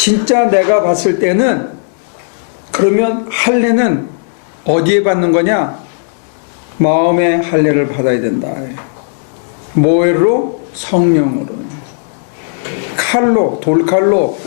진짜 내가 봤을 때는 그러면 할례는 어디에 받는 거냐? 마음의 할례를 받아야 된다. 뭐로? 성령으로. 칼로, 돌칼로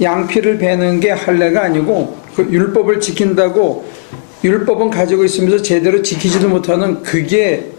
양피를 베는 게 할례가 아니고, 그 율법을 지킨다고 율법은 가지고 있으면서 제대로 지키지도 못하는 그게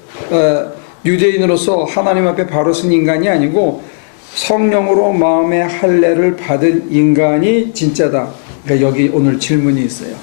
유대인으로서 하나님 앞에 바로 선 인간이 아니고, 성령으로 마음의 할례를 받은 인간이 진짜다. 그러니까 여기 오늘 질문이 있어요.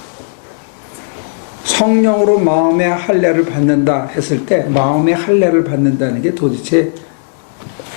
성령으로 마음의 할례를 받는다 했을 때 마음의 할례를 받는다는 게 도대체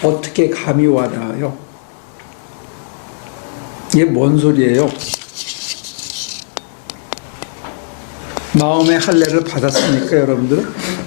어떻게 감이 와닿아요? 이게 뭔 소리예요? 마음의 할례를 받았습니까, 여러분들은?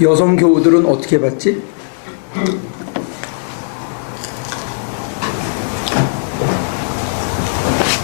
여성 교우들은 어떻게 받지?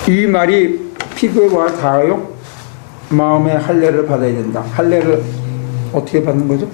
이 말이 피부에 와 닿아요? 마음의 할례를 받아야 된다. 할례를 어떻게 받는 거죠?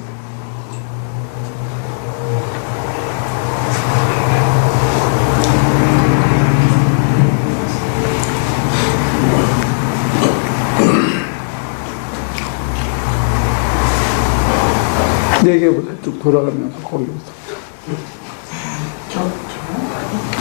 얘기해보세요. 쭉 돌아가면서 거기부터.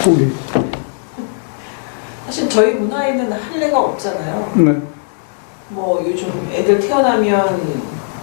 거기. 사실 저희 문화에는 할례가 없잖아요. 네. 뭐 요즘 애들 태어나면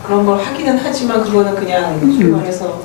그런 걸 하기는 하지만 그거는 그냥 소위 말해서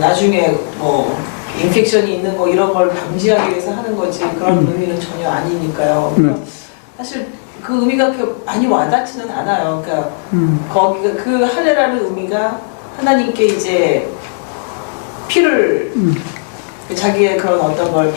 나중에 뭐 인펙션이 있는 거 이런 걸 방지하기 위해서 하는 거지 그런 의미는 전혀 아니니까요. 그러니까 사실 그 의미가 그렇게 많이 와닿지는 않아요. 그러니까 거기가 그 할례라는 의미가 하나님께 이제 피를 자기의 그런 어떤 걸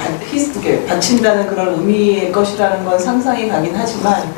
바친다는 그런 의미의 것이라는 건 상상이 가긴 하지만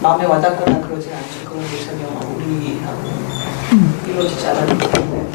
마음에 와닿거나 그러지 않죠. 그런 게 전혀 우리하고 이루어지지 않았기 때문에.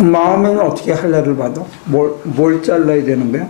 마음에는 어떻게 할례를 받아? 뭘 잘라야 되는 거야?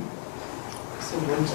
그래서 먼저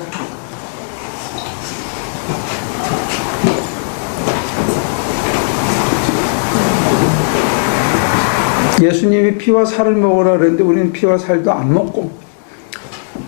예수님이 피와 살을 먹으라 그랬는데 우리는 피와 살도 안 먹고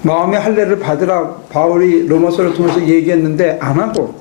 마음의 할례를 받으라 바울이 로마서를 통해서 얘기했는데 안 하고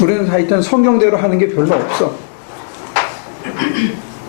우리는 하여튼 성경대로 하는 게 별로 없어.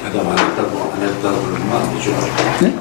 대답 안 했다고 그러면 안 되죠. 네?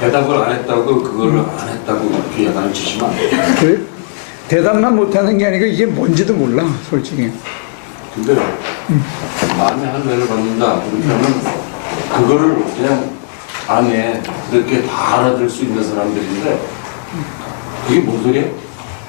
대답을 안 했다고 그거를 안 했다고 이렇게 야단을 치시면 안 돼요. 그래? 대답만 못하는 게 아니고 이게 뭔지도 몰라 솔직히. 근데 마음의 할례를 받는다 그렇게 하면 그거를 그냥 안에 그렇게 다 알아들 수 있는 사람들인데 그게 뭔 소리야?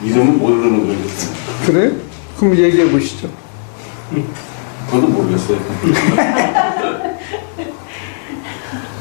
이름은 모르는 거예요. 그래? 그럼 얘기해 보시죠. 그것도 모르겠어요.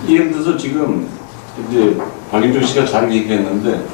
예를 들어서 지금 이제 박인종 씨가 잘 얘기했는데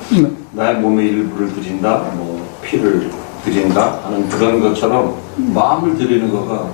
나의 몸의 일부를 드린다, 뭐 피를 드린다 하는 그런 것처럼 마음을 드리는 거가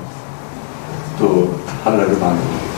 또 할례를 받는 거죠.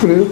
그래요?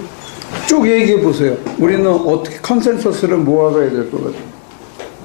쭉 얘기해 보세요. 우리는 어떻게 컨센서스를 모아가야 될 것 같아요.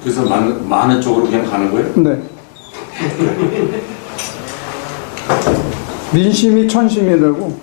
그래서 많은 쪽으로 그냥 가는 거예요? 네. 민심이 천심이라고.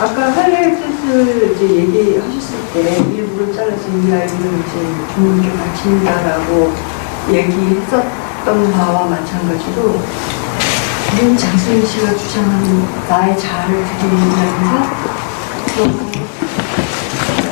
아까 할례 뜻을 이제 얘기하셨을 때 일부를 잘라서 이 아이를 이제 부모님께 바친다라고 얘기했었던 바와 마찬가지로 지금 장수인 씨가 주장하는 나의 자아를 드린다면서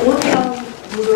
오감으로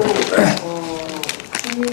주님이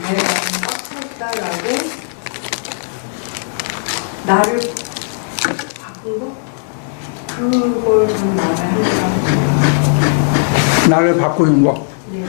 내가 빡쳤다라고 나를 바꾼 거? 그걸 좀 나를 하려고. 나를 바꾸는 거. 네.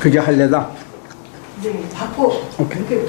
그게 할례다. 네, 바꿔. 오케이. 이렇게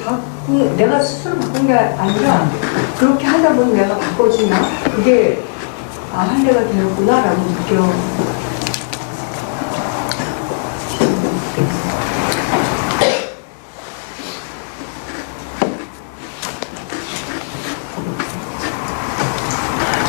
내가 스스로 바꾼 게 아니라 그렇게 하다 보니 내가 바꿔지나? 그게 할례가 되었구나라고 느껴.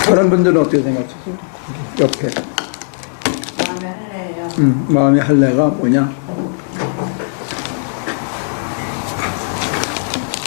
다른 분들은 어떻게 생각하세요? 옆에. 마음의 할례예요. 마음의 할례가 뭐냐?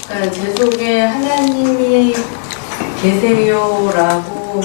그러니까 제 속에 하나님이 계세요라고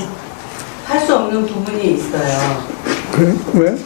오는 부분이 있어요. 그래? 왜?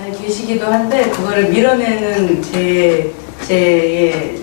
아니, 계시기도 한데 그거를 밀어내는 제의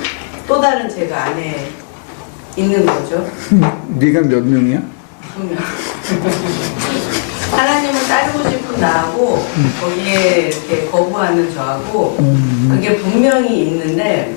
또 다른 제가 안에 있는 거죠. 네가 몇 명이야? 그러면 하나님을 따르고 싶은 나하고 거기에 이렇게 거부하는 저하고 그게 분명히 있는데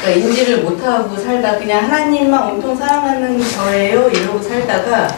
그러니까 인지를 못하고 살다 그냥 하나님만 온통 사랑하는 저예요 이러고 살다가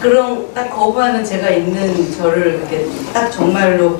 그런 딱 거부하는 제가 있는 저를 이렇게 딱 정말로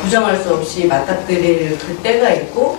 부정할 수 없이 맞닥뜨릴 그때가 있고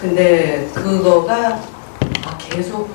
근데 그거가 계속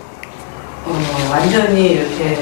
완전히 이렇게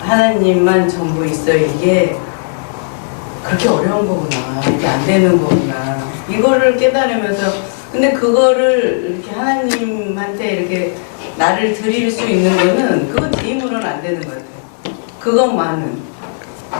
하나님만 전부 있어 이게 그렇게 어려운 거구나 이게 안 되는 거구나 이거를 깨달으면서 근데 그거를 이렇게 하나님한테 이렇게 나를 드릴 수 있는 거는 그건 제 힘으로는 안 되는 것 같아요. 그것만은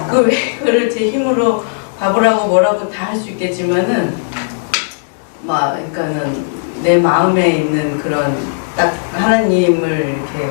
그 외거를 제 힘으로 밥을 하고 뭐라고 다 할 수 있겠지만은 막 그러니까는 내 마음에 있는 그런 딱 하나님을 이렇게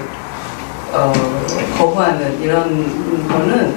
거부하는 이런 거는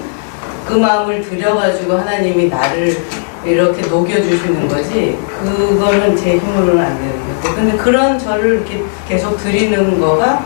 그 마음을 들여가지고 하나님이 나를 이렇게 녹여주시는 거지 그거는 제 힘으로는 안 되는 것 같아요. 근데 그런 저를 이렇게 계속 드리는 거가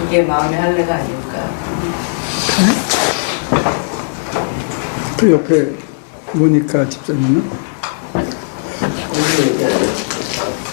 그게 마음의 할례가 아닐까. 그 옆에 모니카 집사님은?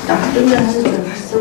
나좀 전에 하셨잖아 벌써.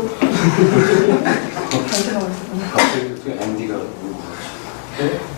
갑자기 그 앤디가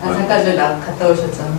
잠깐 전에 나 갔다 오셨잖아.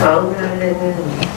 마음의 할례는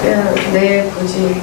그냥 내 굳이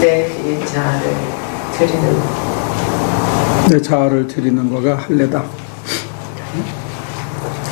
내 이 자아를 드리는 거. 내 자아를 드리는 거가 할례다.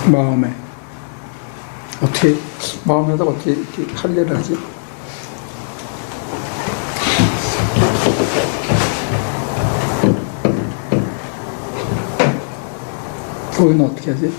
마음에 어떻게 마음에다 어떻게 이렇게 할례를 하지? 거기는 어떻게 하지?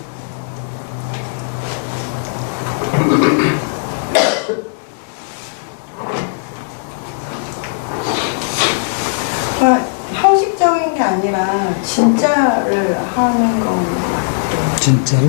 형식적인 게 아니라 진짜를 하는 건 같아요. 진짜로?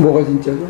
뭐가 진짜죠?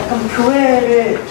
약간 교회를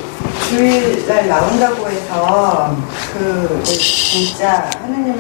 주일날 나온다고 해서 그 진짜 하나님을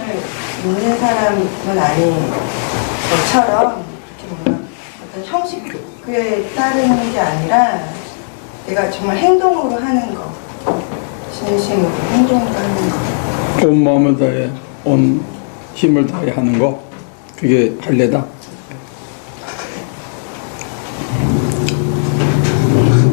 믿는 사람은 아닌 것처럼 이렇게 뭔가 어떤 형식에 따르는 게 아니라 내가 정말 행동으로 하는 거, 진심으로 행동으로 하는 거. 온 마음을 다해, 온 힘을 다해 하는 거, 그게 할례다.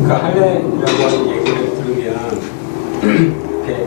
그 할례라고 하는 얘기를 들으면 이렇게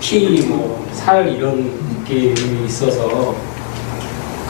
피, 뭐, 살 이런 느낌이 있어서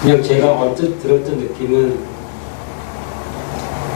그냥 제가 언뜻 들었던 느낌은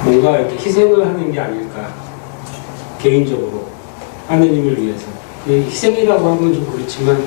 뭔가 이렇게 희생을 하는 게 아닐까 개인적으로 하느님을 위해서 희생이라고 하면 좀 그렇지만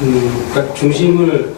그러니까 중심을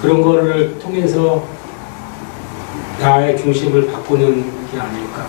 그런 거를 통해서 나의 중심을 바꾸는 게 아닐까.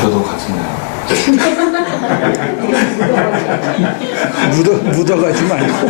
저도 같은데요. 묻어가지 말고.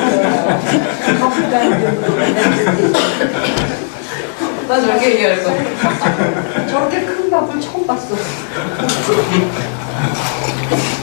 나 저렇게 얘기할 거야. 저렇게 큰 밥을 처음 봤어.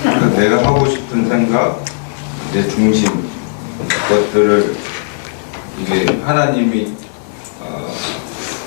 그러니까 내가 하고 싶은 생각, 내 중심, 그것들을 이게 하나님이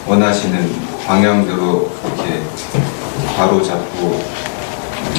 원하시는 방향대로 이렇게 바로 잡고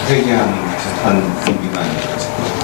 회개하는 듯한 의미가 아닐까 싶어요.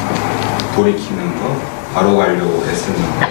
돌이키는 거, 바로 가려고 애쓰는 거.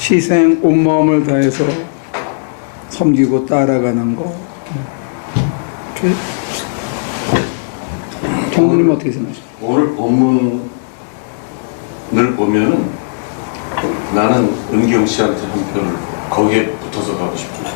희생, 온 마음을 다해서 섬기고 따라가는 거. 장로님 어떻게 생각하세요? 오늘 본문을 보면은 나는 은경 씨한테 한편을 거기에 붙어서 가고 싶어요.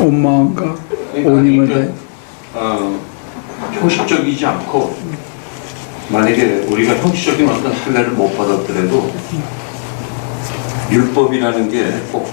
온 마음과 온 힘을 다해. 형식적이지 않고 만약에 우리가 형식적인 어떤 할례를 못 받았더라도 율법이라는 게 꼭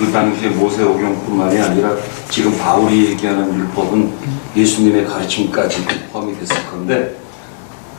그 당시에 모세오경뿐만이 아니라 지금 바울이 얘기하는 율법은 예수님의 가르침까지 포함이 됐을 건데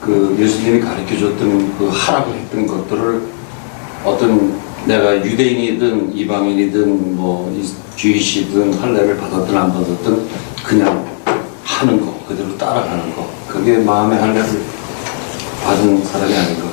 그 예수님이 가르쳐줬던 그 하라고 했던 것들을 어떤 내가 유대인이든 이방인이든 뭐 주이시든 할례를 받았든 안 받았든 그냥 하는 거 그대로 따라가는 거 그게 마음의 할례를 받은 사람이 아닌가.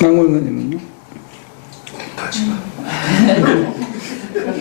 강원장님은요?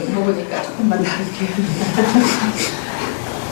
물어보니까 조금만 다를게요.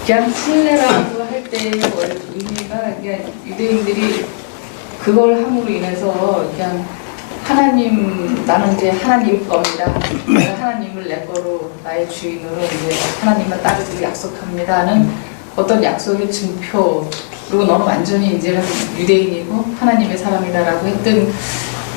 그냥 할례라고 할 때 의미가 그냥 유대인들이 그걸 함으로 인해서 그냥 하나님 나는 이제 하나님 겁니다. 내가 하나님을 내 거로 나의 주인으로 이제 하나님만 따르기로 약속합니다는 어떤 약속의 증표 그리고 너는 완전히 이제는 유대인이고 하나님의 사람이다라고 했던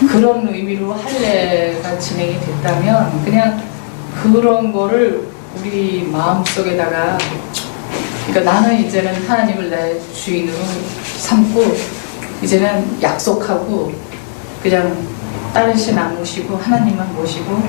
그런 의미로 할례가 진행이 됐다면 그냥 그런 거를 우리 마음속에다가 그러니까 나는 이제는 하나님을 내 주인으로 삼고 이제는 약속하고 그냥 다른 신 안 모시고 하나님만 모시고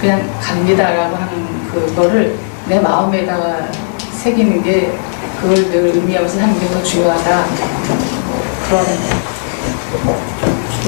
그냥 갑니다라고 하는 그거를 내 마음에다가 새기는 게 그걸 늘 의미하면서 하는 게 더 중요하다. 그런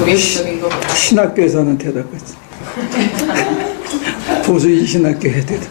외부적인 것보다 신학교에서는 대답했지. 도저히 신학교에 대답.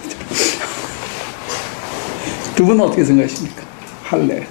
두 분은 어떻게 생각하십니까? 할례.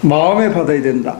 마음에 받아야 된다.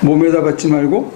몸에다 받지 말고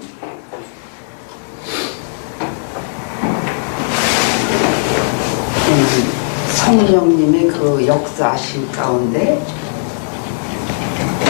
성령님의 그 역사하심 가운데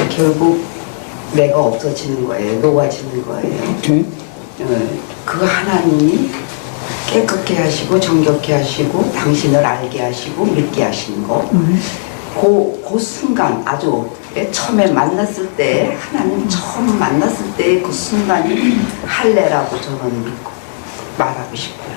결국 내가 없어지는 거예요. 녹아지는 거예요. 오케이. 그 하나님이 깨끗게 하시고 정결케 하시고 당신을 알게 하시고 믿게 하시는 거. 그 순간 아주 처음에 만났을 때 하나님 처음 만났을 때 그 순간이 할례라고 저는 믿고 말하고 싶어요.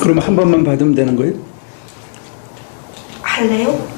그럼 한 번만 받으면 되는 거예요? 할례요?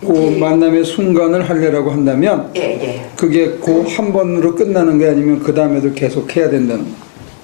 그 만남의 순간을 할례라고 한다면 예. 그게 그 한 번으로 끝나는 게 아니면 그 다음에도 계속 해야 된다는 거예요.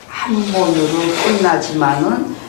한 번으로 끝나지만은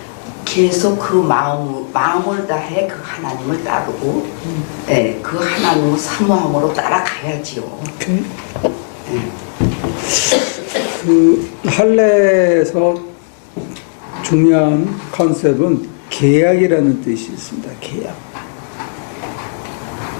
계속 그 마음을 다해 그 하나님을 따르고, 예, 그 하나님을 사모함으로 따라가야지요. 오케이. 그 할례에서 중요한 컨셉은 계약이라는 뜻이 있습니다. 계약.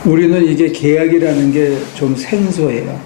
우리는 이게 계약이라는 게 좀 생소해요.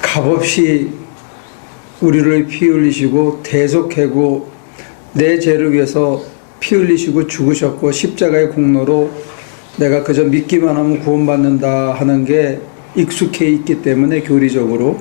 값없이 우리를 피 흘리시고 대속하고 내 죄를 위해서 피 흘리시고 죽으셨고 십자가의 공로로 내가 그저 믿기만 하면 구원받는다 하는 게 익숙해 있기 때문에 교리적으로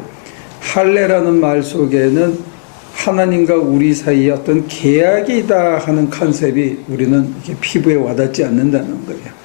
할례라는 말 속에는 하나님과 우리 사이의 어떤 계약이다 하는 컨셉이 우리는 이렇게 피부에 와닿지 않는다는 거예요.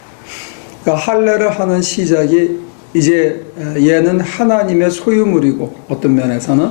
그러니까 할례를 하는 시작이 이제 얘는 하나님의 소유물이고 어떤 면에서는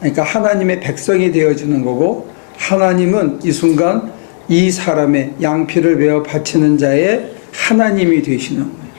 그러니까 하나님의 백성이 되어지는 거고 하나님은 이 순간 이 사람의 양피를 베어 바치는 자의 하나님이 되시는 거예요.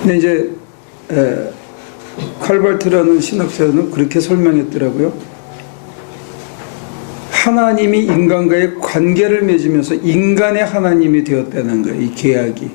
근데 이제 칼발트라는 신학자는 그렇게 설명했더라고요. 하나님이 인간과의 관계를 맺으면서 인간의 하나님이 되었다는 거예요. 이 계약이.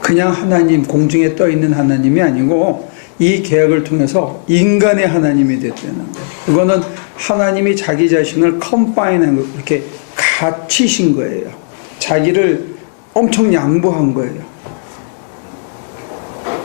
그냥 하나님, 공중에 떠 있는 하나님이 아니고 이 계약을 통해서 인간의 하나님이 됐다는 거예요. 이거는 하나님이 자기 자신을 컴파인한 거, 이렇게 갖추신 거예요. 자기를 엄청 양보한 거예요.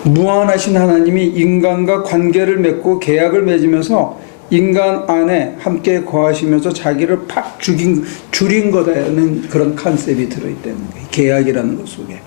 무한하신 하나님이 인간과 관계를 맺고 계약을 맺으면서 인간 안에 함께 거하시면서 자기를 팍 줄인 거다는 그런 컨셉이 들어있다는 거예요. 계약이라는 것 속에.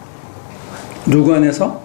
누구 안에서?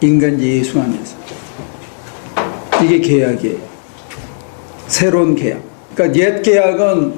인간 예수 안에서. 이게 계약이에요. 새로운 계약. 그러니까 옛 계약은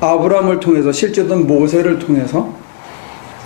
아브라함을 통해서 실제로는 모세를 통해서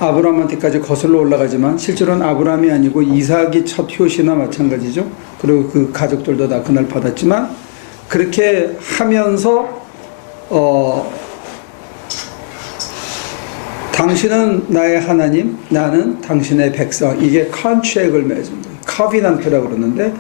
아브라함한테까지 거슬러 올라가지만 실제로는 아브라함이 아니고 이삭이 첫 효시나 마찬가지죠. 그리고 그 가족들도 다 그날 받았지만 그렇게 하면서 당신은 나의 하나님, 나는 당신의 백성. 이게 컨트랙을 맺은 거예요. 커비넌트라고 그러는데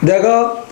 내가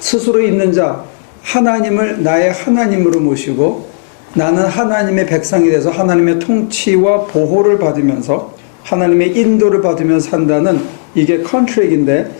스스로 있는 자 하나님을 나의 하나님으로 모시고 나는 하나님의 백성이 돼서 하나님의 통치와 보호를 받으면서 하나님의 인도를 받으면서 산다는 이게 컨트랙인데,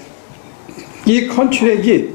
이 컨트랙이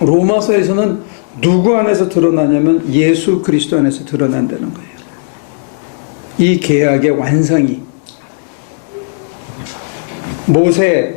로마서에서는 누구 안에서 드러나냐면 예수 그리스도 안에서 드러난다는 거예요. 이 계약의 완성이 모세나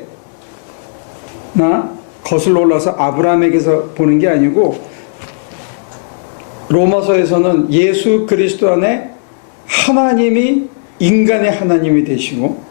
거슬러 올라서 아브라함에게서 보는 게 아니고 로마서에서는 예수 그리스도 안에 하나님이 인간의 하나님이 되시고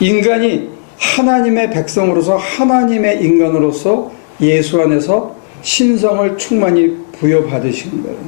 인간이 하나님의 백성으로서 하나님의 인간으로서 예수 안에서 신성을 충만히 부여받으시는 거예요.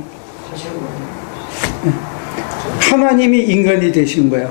하나님이 인간이 되신 거야.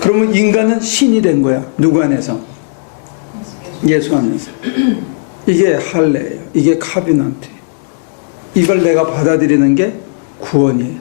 그러면 인간은 신이 된 거야. 누구 안에서? 예수 안에서. 이게 할례예요. 이게 카비넌트. 이걸 내가 받아들이는 게 구원이에요.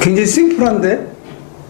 굉장히 심플한데,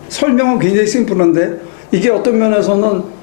설명은 굉장히 심플한데, 이게 어떤 면에서는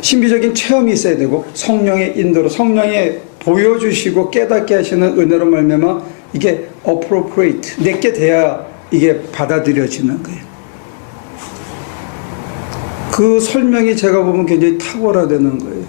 신비적인 체험이 있어야 되고 성령의 인도로 성령이 보여주시고 깨닫게 하시는 은혜로 말미암아 이게 appropriate 내게 돼야 이게 받아들여지는 거예요. 그 설명이 제가 보면 굉장히 탁월하다는 거예요.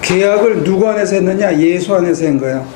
계약을 누구 안에서 했느냐? 예수 안에서 한 거야.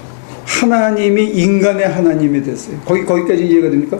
하나님이 인간의 하나님이 됐어요. 거기까지 이해가 됩니까?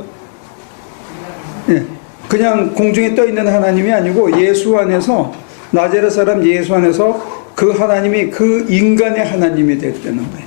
예. 그냥 공중에 떠 있는 하나님이 아니고 예수 안에서, 나자렛 사람 예수 안에서 그 하나님이 그 인간의 하나님이 됐다는 거예요.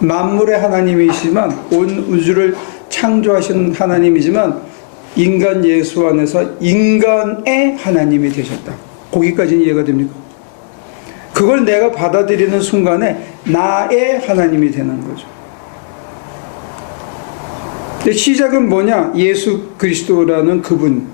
만물의 하나님이시지만 온 우주를 창조하신 하나님이지만 인간 예수 안에서 인간의 하나님이 되셨다. 거기까지는 이해가 됩니까? 그걸 내가 받아들이는 순간에 나의 하나님이 되는 거죠. 근데 시작은 뭐냐? 예수 그리스도라는 그분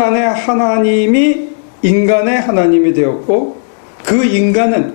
안에 하나님이 인간의 하나님이 되었고 그 인간은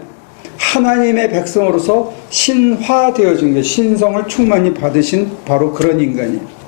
하나님의 백성으로서 신화되어진 거예요. 신성을 충만히 받으신 바로 그런 인간이에요.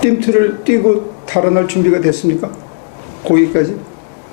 띠틀을 띄고 달아날 준비가 됐습니까? 거기까지?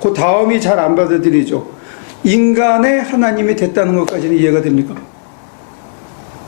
그 다음이 잘 안 받아들이죠. 인간의 하나님이 됐다는 것까지는 이해가 됩니까?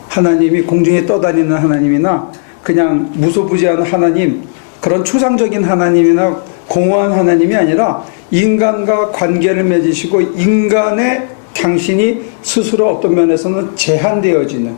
하나님이 공중에 떠다니는 하나님이나 그냥 무소부지한 하나님, 그런 추상적인 하나님이나 공허한 하나님이 아니라 인간과 관계를 맺으시고 인간의 당신이 스스로 어떤 면에서는 제한되어지는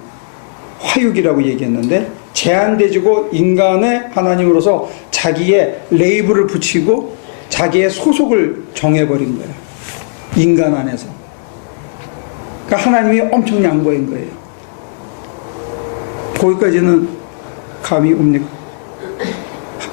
화육이라고 얘기했는데 제한되지고 인간의 하나님으로서 자기의 레이블을 붙이고 자기의 소속을 정해버린 거예요. 인간 안에서. 그러니까 하나님이 엄청 양보한 거예요. 거기까지는 감이 옵니까?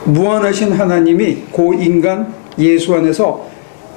무한하신 하나님이 그 인간 예수 안에서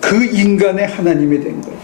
그 인간의 하나님이 된 거예요.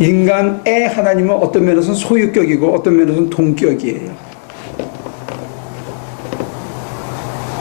인간의 하나님은 어떤 면에서는 소유격이고 어떤 면에서는 동격이에요.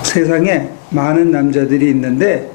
세상에 많은 남자들이 있는데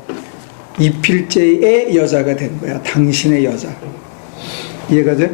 이필제의 여자가 된 거야. 당신의 여자. 이해가 돼?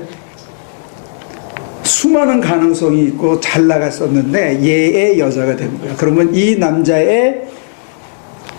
수많은 가능성이 있고 잘 나갔었는데 얘의 여자가 된 거야. 그러면 이 남자의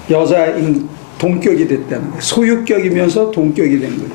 여자인 동격이 됐다는 거야. 소유격이면서 동격이 된 거야.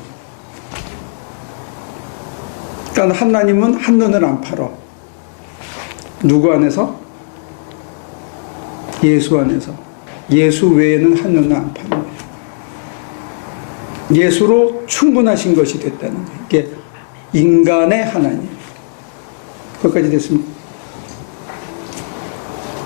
그러니까 하나님은 한눈을 안 팔아. 누구 안에서? 예수 안에서. 예수 외에는 한눈을 안 파는 거야. 예수로 충분하신 것이 됐다는 거예요. 이게 인간의 하나님. 거기까지 됐습니다.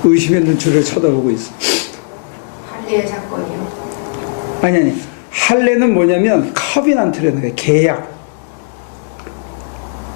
의심의 눈초리를 쳐다보고 있어. 할례의 사건이요? 아니. 할례는 뭐냐면 커비넌트라는 거예요. 계약.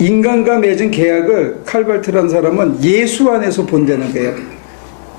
인간과 맺은 계약을 칼발트라는 사람은 예수 안에서 본다는 거예요.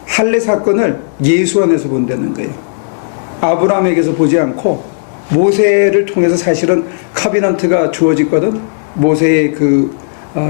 할례 사건을 예수 안에서 본다는 거예요. 아브라함에게서 보지 않고 모세를 통해서 사실은 카비넌트가 주어졌거든. 모세의 그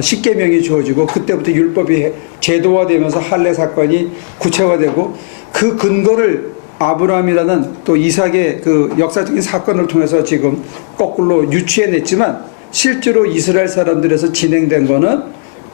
십계명이 주어지고 그때부터 율법이 제도화되면서 할례 사건이 구체화되고 그 근거를 아브라함이라는 또 이삭의 그 역사적인 사건을 통해서 지금 거꾸로 유추해냈지만 실제로 이스라엘 사람들에서 진행된 거는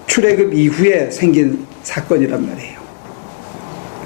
출애굽 이후에 생긴 사건이란 말이에요.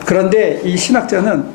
그런데 이 신학자는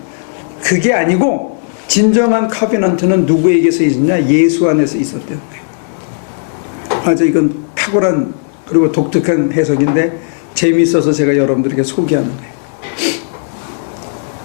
그게 아니고 진정한 커비넌트는 누구에게서 있었냐? 예수 안에서 있었다는 거예요. 아주 이건 탁월한 그리고 독특한 해석인데 재미있어서 제가 여러분들에게 소개하는 거예요.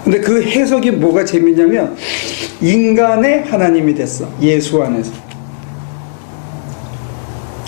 근데 그 해석이 뭐가 재밌냐면 인간의 하나님이 됐어. 예수 안에서.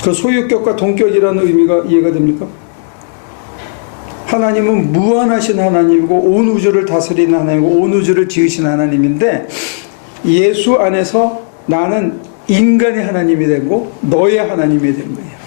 그 소유격과 동격이라는 의미가 이해가 됩니까? 하나님은 무한하신 하나님이고 온 우주를 다스리는 하나님이고 온 우주를 지으신 하나님인데 예수 안에서 나는 인간의 하나님이 되고 너의 하나님이 된 거예요.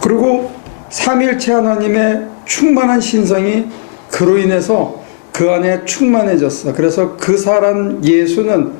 그리고 삼일체 하나님의 충만한 신성이 그로 인해서 그 안에 충만해졌어. 그래서 그 사람 예수는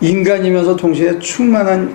인간이면서 동시에 충만한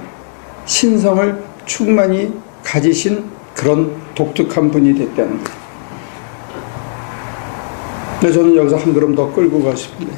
신성을 충만히 가지신 그런 독특한 분이 됐다는 거예요. 근데 저는 여기서 한 걸음 더 끌고 가고 싶은데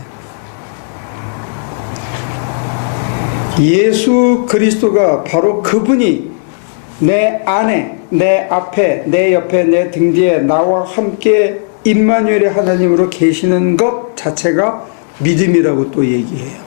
예수 그리스도가 바로 그분이 내 안에, 내 앞에, 내 옆에, 내 등 뒤에 나와 함께 임마누엘의 하나님으로 계시는 것 자체가 믿음이라고 또 얘기해요.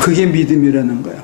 그게 믿음이라는 거예요.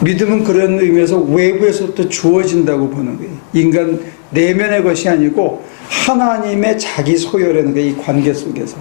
믿음은 그런 의미에서 외부에서부터 주어진다고 보는 거예요. 인간 내면의 것이 아니고 하나님의 자기 소유라는 거예요. 이 관계 속에서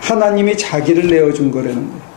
하나님이 자기를 내어준 거라는 거예요.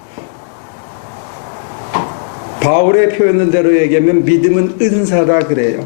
바울의 표현한 대로 얘기하면 믿음은 은사다 그래요.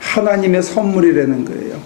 하나님의 선물이라는 거예요.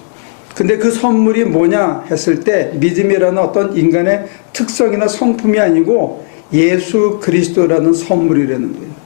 근데 그 선물이 뭐냐 했을 때 믿음이라는 어떤 인간의 특성이나 성품이 아니고 예수 그리스도라는 선물이라는 거예요.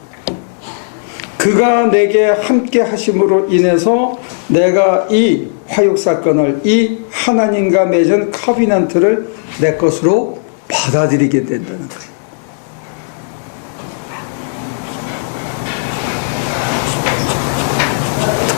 그가 내게 함께 하심으로 인해서 내가 이 화육사건을 이 하나님과 맺은 커비넌트를 내 것으로 받아들이게 된다는 거예요.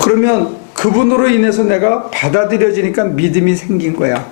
그러면 그분으로 인해서 내가 받아들여지니까 믿음이 생긴 거야.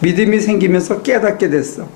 믿음이 생기면서 깨닫게 됐어.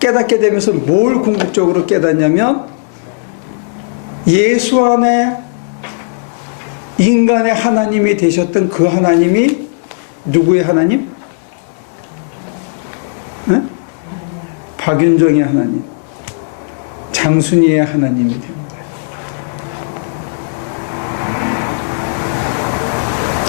깨닫게 되면서 뭘 궁극적으로 깨닫냐면 예수 안에 인간의 하나님이 되셨던 그 하나님이 누구의 하나님? 네? 박윤정의 하나님, 장순이의 하나님이 되는 거예요.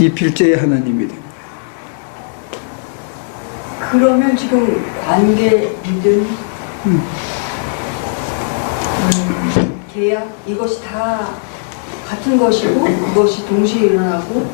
이필재의 하나님이 됩니다. 그러면 지금 관계, 믿음, 계약 이것이 다 같은 것이고 그것이 동시에 일어나고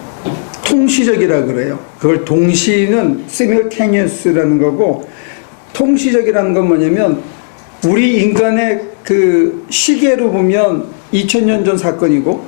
통시적이라 그래요. 그걸 동시는 simultaneous라는 거고 통시적이라는 건 뭐냐면 우리 인간의 그 시계로 보면 2000년 전 사건이고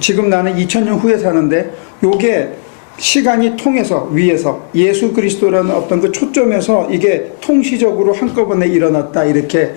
지금 나는 2000년 후에 사는데 요게 시간이 통해서 위에서 예수 그리스도라는 어떤 그 초점에서 이게 통시적으로 한꺼번에 일어났다 이렇게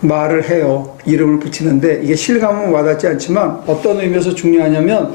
말을 해요. 이름을 붙이는데 이게 실감은 와닿지 않지만 어떤 의미에서 중요하냐면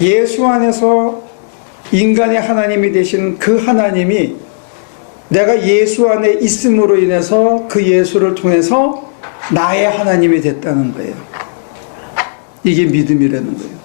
예수 안에서 인간의 하나님이 되신 그 하나님이 내가 예수 안에 있음으로 인해서 그 예수를 통해서 나의 하나님이 됐다는 거예요. 이게 믿음이라는 거예요.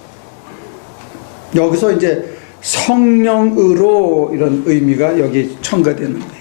여기서 이제 성령으로 이런 의미가 여기 첨가되는 거예요.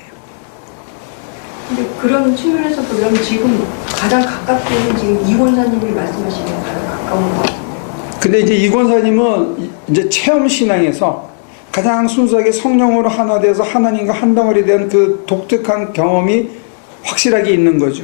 근데 그런 측면에서 보면 지금 가장 가깝게는 지금 이 권사님이 말씀하시는 가장 가까운 것 같아요. 근데 이제 이 권사님은 이제 체험 신앙에서 가장 순수하게 성령으로 하나 되어서 하나님과 한 덩어리 된 그 독특한 경험이 확실하게 있는 거죠.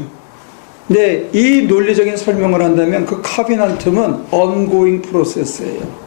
근데 이 논리적인 설명을 한다면 그 커비넌트는 ongoing 프로세스예요.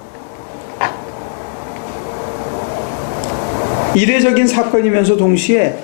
이례적인 사건이면서 동시에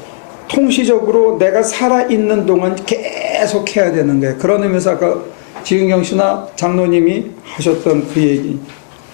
통시적으로 내가 살아있는 동안 계속 해야 되는 거예요. 그런 의미에서 아까 지은경 씨나 장로님이 하셨던 그 얘기.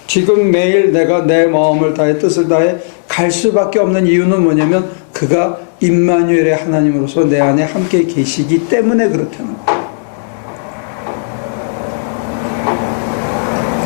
지금 매일 내가 내 마음을 다해 뜻을 다해 갈 수밖에 없는 이유는 뭐냐면 그가 임마누엘의 하나님으로서 내 안에 함께 계시기 때문에 그렇다는 거예요.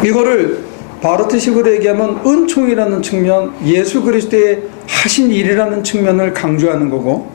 이거를 바르트식으로 얘기하면 은총이라는 측면, 예수 그리스도의 하신 일이라는 측면을 강조하는 거고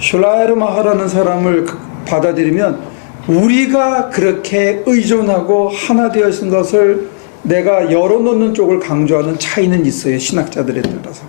슐라이르마하라는 사람을 받아들이면 우리가 그렇게 의존하고 하나 되어 있는 것을 내가 열어놓는 쪽을 강조하는 차이는 있어요. 신학자들에 따라서.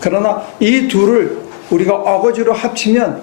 그러나 이 둘을 우리가 어거지로 합치면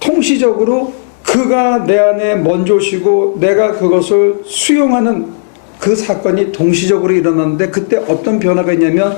통시적으로 그가 내 안에 먼저 오시고 내가 그것을 수용하는 그 사건이 동시적으로 일어났는데, 그때 어떤 변화가 있냐면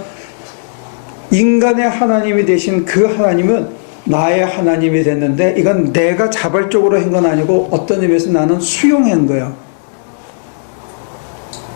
인간의 하나님이 되신 그 하나님은 나의 하나님이 됐는데, 이건 내가 자발적으로 한 건 아니고 어떤 의미에서 나는 수용한 거야.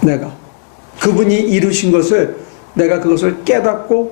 내가 그분이 이루신 것을 내가 그것을 깨닫고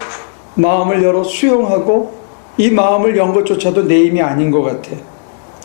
마음을 열어 수용하고, 이 마음을 연 것조차도 내 힘이 아닌 것 같아.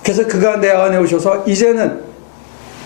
그래서 그가 내 안에 오셔서 이제는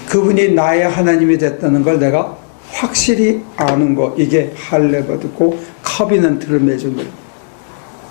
그분이 나의 하나님이 됐다는 걸 내가 확실히 아는 거, 이게 할례가 듣고 커비넌트를 맺은 거예요.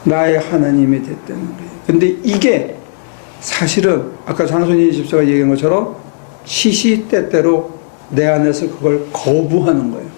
나의 하나님이 됐다는 거예요. 근데 이게 사실은 아까 장순희 집사가 얘기한 것처럼 시시때때로 내 안에서 그걸 거부하는 거예요.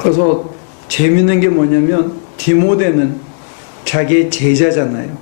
그래서 재밌는 게 뭐냐면 디모데는 자기의 제자잖아요.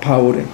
바울의.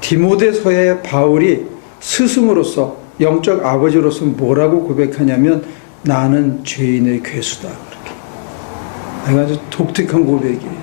디모데서의 바울이 스승으로서, 영적 아버지로서 뭐라고 고백하냐면 나는 죄인의 괴수다. 그렇게. 내가 아주 독특한 고백이에요.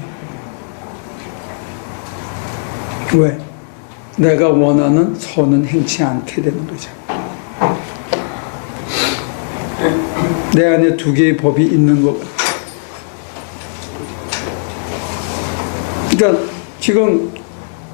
왜? 내가 원하는 선은 행치 않게 되는 거죠. 내 안에 두 개의 법이 있는 것 같아요. 그러니까 지금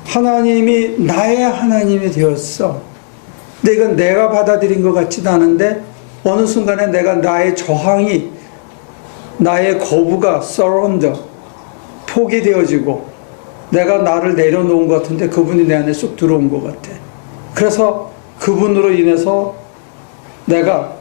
하나님이 나의 하나님이 되었어. 근데 이건 내가 받아들인 것 같지도 않은데 어느 순간에 내가 나의 저항이, 나의 거부가 surrender, 포기되어지고 내가 나를 내려놓은 것 같은데 그분이 내 안에 쑥 들어온 것 같아. 그래서 그분으로 인해서 내가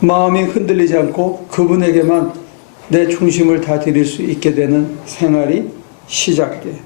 마음이 흔들리지 않고 그분에게만 내 중심을 다 드릴 수 있게 되는 생활이 시작돼.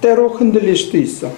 때로 흔들릴 수도 있어.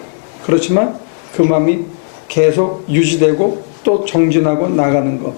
그렇지만 그 마음이 계속 유지되고 또 정진하고 나가는 것.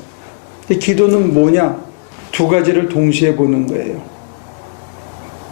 이 기도는 뭐냐? 두 가지를 동시에 보는 거예요.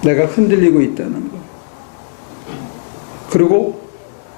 내가 흔들리고 있다는 거. 그리고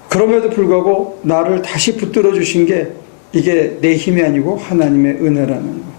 그럼에도 불구하고 나를 다시 붙들어 주신 게 이게 내 힘이 아니고 하나님의 은혜라는 거.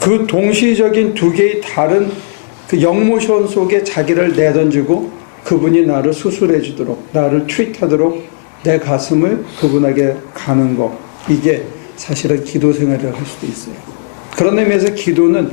그 동시적인 두 개의 다른 그 영모션 속에 자기를 내던지고 그분이 나를 수술해 주도록, 나를 트윗하도록 내 가슴을 그분에게 가는 거. 이게 사실은 기도 생활을 할 수도 있어요. 그런 의미에서 기도는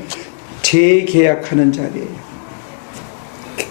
재계약하는 자리예요.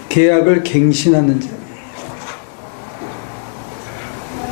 계약을 갱신하는 자리예요.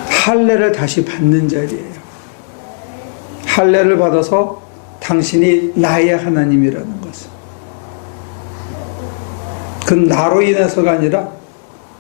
할례를 다시 받는 자리예요. 할례를 받아서 당신이 나의 하나님이라는 것을. 그 나로 인해서가 아니라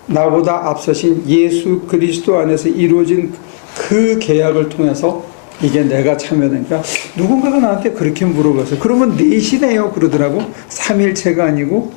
나보다 앞서신 예수 그리스도 안에서 이루어진 그 계약을 통해서 이게 내가 참여되니까 누군가가 나한테 그렇게 물어봤어요. 그러면 넷이네요 그러더라고. 삼일체가 아니고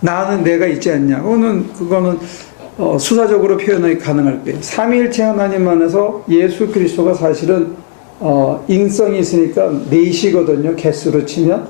나는 내가 있지 않냐. 그거는 수사적으로 표현이 가능할 거예요. 삼일체 하나님 안에서 예수 그리스도가 사실은 인성이 있으니까 넷이거든요. 개수로 치면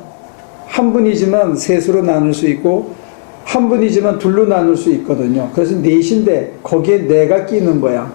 한 분이지만 셋으로 나눌 수 있고 한 분이지만 둘로 나눌 수 있거든요. 그래서 넷인데 거기에 내가 끼는 거야.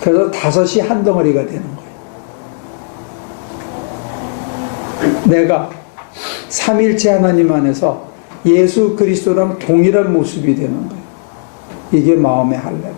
그래서 다섯이 한 덩어리가 되는 거예요. 내가 삼일체 하나님 안에서 예수 그리스도랑 동일한 모습이 되는 거예요. 이게 마음의 할례예요.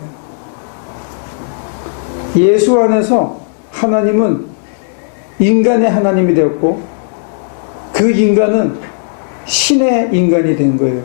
예수 안에서 하나님은 인간의 하나님이 되었고 그 인간은 신의 인간이 된 거예요.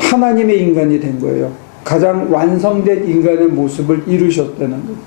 하나님의 인간이 된 거예요. 가장 완성된 인간의 모습을 이루셨다는 거예요.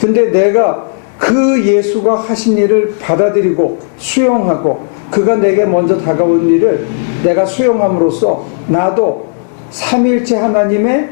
근데 내가 그 예수가 하신 일을 받아들이고 수용하고 그가 내게 먼저 다가온 일을 내가 수용함으로써 나도 삼일체 하나님의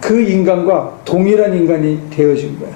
그 인간과 동일한 인간이 되어진 거야.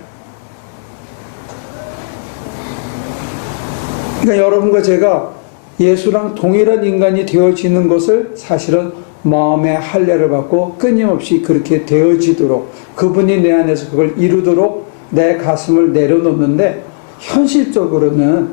그러니까 여러분과 제가 예수랑 동일한 인간이 되어지는 것을 사실은 마음의 할례를 받고 끊임없이 그렇게 되어지도록 그분이 내 안에서 그걸 이루도록 내 가슴을 내려놓는데 현실적으로는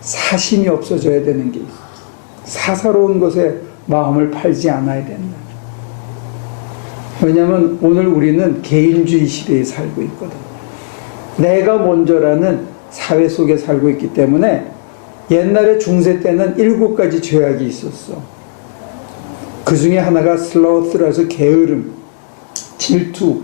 사심이 없어져야 되는 게 있어요. 사사로운 것에 마음을 팔지 않아야 된다. 왜냐하면 오늘 우리는 개인주의 시대에 살고 있거든. 내가 먼저라는 사회 속에 살고 있기 때문에 옛날에 중세 때는 7가지 죄악이 있었어. 그 중에 하나가 슬러스라서 게으름, 질투,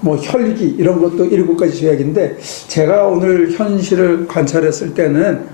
뭐 혈기 이런 것도 7가지 죄악인데, 제가 오늘 현실을 관찰했을 때는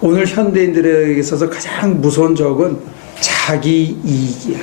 오늘 현대인들에게 있어서 가장 무서운 적은 자기 이익이야.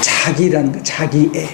자기라는 거, 자기애.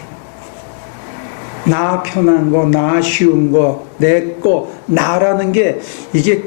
나 편한 거, 나 쉬운 거, 내 거, 나라는 게 이게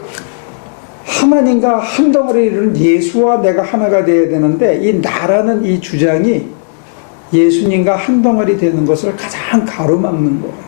하나님과 한 덩어리를 예수와 내가 하나가 되어야 되는데, 이 나라는 이 주장이 예수님과 한 덩어리 되는 것을 가장 가로막는 것 같아요.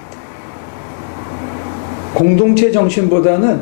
공동체 정신보다는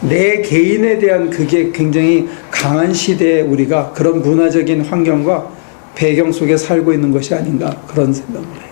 내 개인에 대한 그게 굉장히 강한 시대에 우리가 그런 문화적인 환경과 배경 속에 살고 있는 것이 아닌가, 그런 생각을 해요.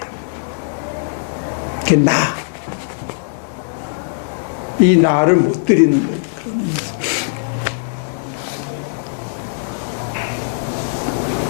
그게 이 나를 못 드리는 거예요.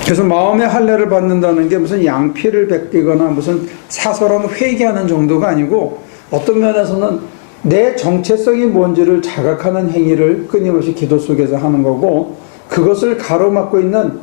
그래서 마음의 할례를 받는다는 게 무슨 양피를 베끼거나 무슨 사설한 회개하는 정도가 아니고, 어떤 면에서는 내 정체성이 뭔지를 자각하는 행위를 끊임없이 기도 속에서 하는 거고, 그것을 가로막고 있는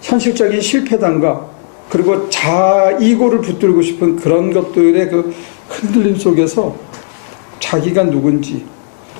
현실적인 실패담과 그리고 자이고를 붙들고 싶은 그런 것들의 그 흔들림 속에서 자기가 누군지,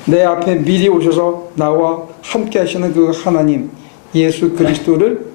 내 앞에 미리 오셔서 나와 함께 하시는 그 하나님 예수 그리스도를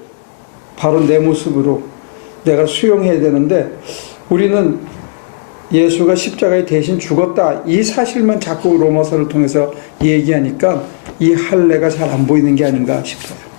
바로 내 모습으로 내가 수용해야 되는데, 우리는 예수가 십자가에 대신 죽었다 이 사실만 자꾸 로마서를 통해서 얘기하니까 이 할례가 잘 안 보이는 게 아닌가 싶어요.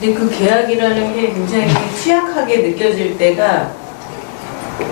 근데 그 계약이라는 게 굉장히 취약하게 느껴질 때가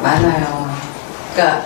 많아요. 그러니까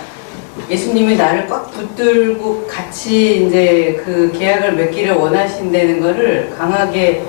예수님이 나를 꽉 붙들고 같이 이제 그 계약을 맺기를 원하신다는 거를 강하게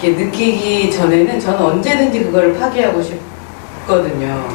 이렇게 느끼기 전에는 저는 언제든지 그거를 파기하고 싶거든요.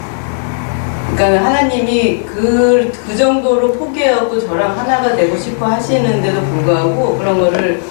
그러니까 하나님이 그 정도로 포기하고 저랑 하나가 되고 싶어 하시는데도 불구하고 그런 거를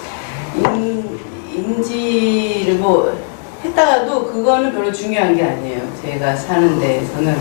인지를 뭐 했다가도 그거는 별로 중요한 게 아니에요. 제가 사는 데에서는.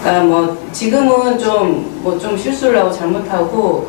그러니까 뭐 지금은 좀 실수를 하고 잘못하고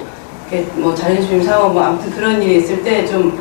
이렇게 뭐 자존심 상하고 뭐 아무튼 그런 일이 있을 때 좀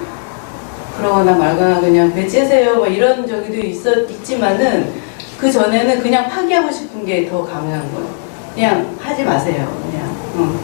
그러거나 말거나 그냥 배째세요 뭐 이런 적도 있지만은 그 전에는 그냥 파기하고 싶은 게 더 강한 거예요. 그냥 하지 마세요. 그냥.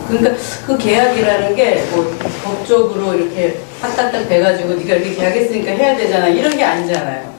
그러니까 그 계약이라는 게 뭐 법적으로 이렇게 딱딱딱 돼가지고 네가 이렇게 계약했으니까 해야 되잖아 이런 게 아니잖아요.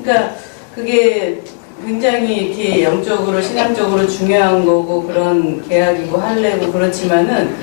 그러니까 그게 굉장히 이렇게 영적으로 신앙적으로 중요한 거고 그런 계약이고 할례고 그렇지만은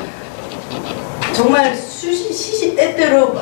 정말 시시때때로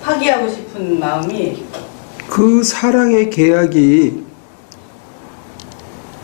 파기하고 싶은 마음이, 그 사랑의 계약이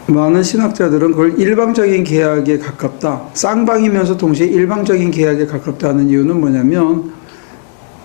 많은 신학자들은 그걸 일방적인 계약에 가깝다, 쌍방이면서 동시에 일방적인 계약에 가깝다는 이유는 뭐냐면,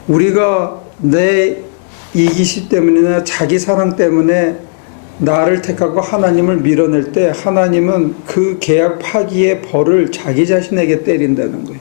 우리가 내 이기심 때문이나 자기 사랑 때문에 나를 택하고 하나님을 밀어낼 때 하나님은 그 계약 파기의 벌을 자기 자신에게 때린다는 거예요.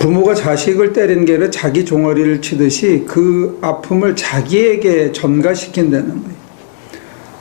부모가 자식을 때리는 게 아니라 자기 종아리를 치듯이 그 아픔을 자기에게 전가시킨다는 거예요.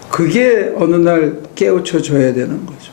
그게 어느 날 깨우쳐 줘야 되는 거죠.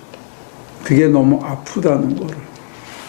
그게 너무 아프다는 거를.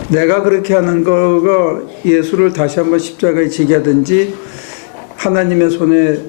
내가 그렇게 하는 거가 예수를 다시 한번 십자가에 지게 하든지 하나님의 손에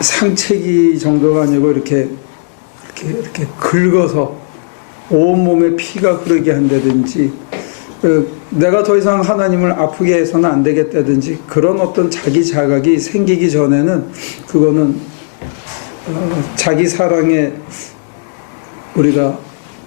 상체기 정도가 아니고 이렇게 긁어서 온몸에 피가 흐르게 한다든지, 내가 더 이상 하나님을 아프게 해서는 안 되겠다든지 그런 어떤 자기 자각이 생기기 전에는 그거는 자기 사랑에 우리가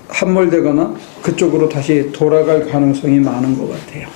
함몰되거나 그쪽으로 다시 돌아갈 가능성이 많은 것 같아요.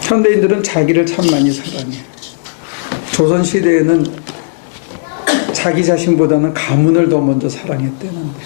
현대인들은 자기를 참 많이 사랑해요. 조선시대에는 자기 자신보다는 가문을 더 먼저 사랑했다는데,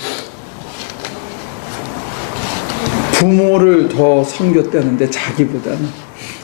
부모를 더 섬겼다는데 자기보다는.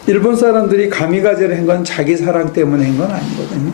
일본 사람들이 가미가제를 한 건 자기 사랑 때문에 한 건 아니거든요.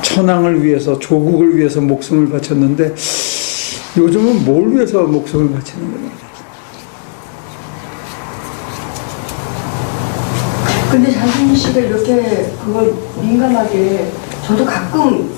천황을 위해서, 조국을 위해서 목숨을 바쳤는데 요즘은 뭘 위해서 목숨을 바치는 거냐? 근데 장순희 씨가 이렇게 그걸 민감하게 저도 가끔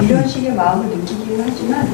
이런 식의 마음을 느끼기는 하지만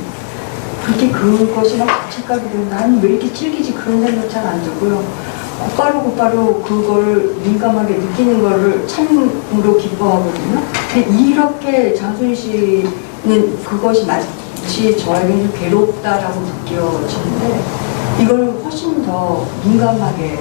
그렇게 그것이 막 자책감이 되고 나는 왜 이렇게 찔기지 그런 생각 잘 안 들고요. 곧바로 그거를 민감하게 느끼는 거를 참으로 기뻐하거든요. 근데 이렇게 장순희 씨는 그것이 마치 저에게는 괴롭다라고 느껴지는데 이걸 훨씬 더 민감하게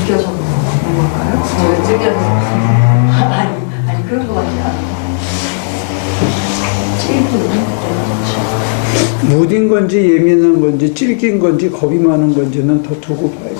느껴서 그런 걸까요? 제가 찔겨서 아니 그런 것 같지 않아요. 무딘 건지 예민한 건지 찔긴 건지 겁이 많은 건지는 더 두고 봐요.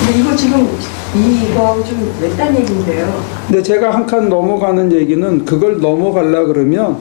근데 이거 지금 이거하고 좀 외딴 얘기인데요. 근데 제가 한 칸 넘어가는 얘기는 그걸 넘어가려 그러면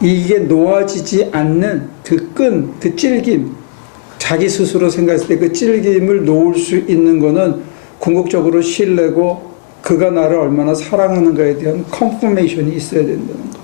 이게 놓아지지 않는 그 끈, 그 찔김, 자기 스스로 생각했을 때 그 찔김을 놓을 수 있는 거는 궁극적으로 신뢰고 그가 나를 얼마나 사랑하는가에 대한 컨퍼메이션이 있어야 된다는 거죠.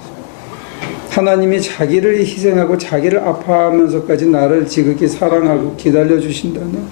하나님이 자기를 희생하고 자기를 아파하면서까지 나를 지극히 사랑하고 기다려 주신다면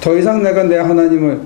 더 이상 내가 내 하나님을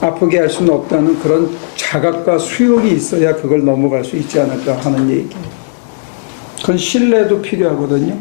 아프게 할 수는 없다는 그런 자각과 수용이 있어야 그걸 넘어갈 수 있지 않을까 하는 얘기. 그건 신뢰도 필요하거든요.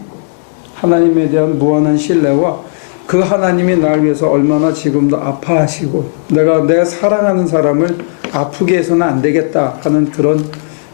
하나님에 대한 무한한 신뢰와 그 하나님이 날 위해서 얼마나 지금도 아파하시고 내가 내 사랑하는 사람을 아프게 해서는 안 되겠다 하는 그런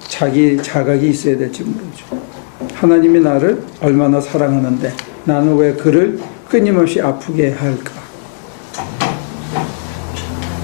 자기 자각이 있어야 될지 모르죠. 하나님이 나를 얼마나 사랑하는데 나는 왜 그를 끊임없이 아프게 할까?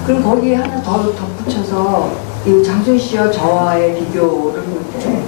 그럼 거기에 하나 더 덧붙여서 이 장순희 씨와 저와의 비교를 볼 때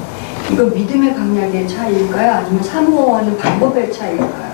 이건 믿음의 강약의 차이일까요? 아니면 사모하는 방법의 차이일까요?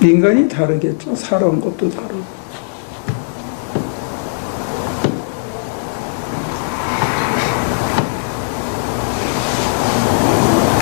인간이 다르겠죠. 살아온 것도 다르고.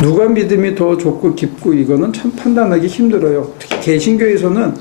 누가 믿음이 더 좋고 깊고 이거는 참 판단하기 힘들어요. 특히 개신교에서는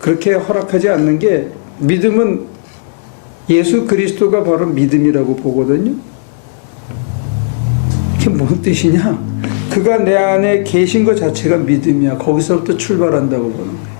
그렇게 허락하지 않는 게 믿음은 예수 그리스도가 바로 믿음이라고 보거든요. 이게 뭔 뜻이냐? 그가 내 안에 계신 것 자체가 믿음이야. 거기서부터 출발한다고 보는 거예요.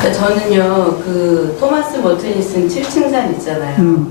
그러니까 저는요 그 토마스 머튼이 쓴 7층산 있잖아요.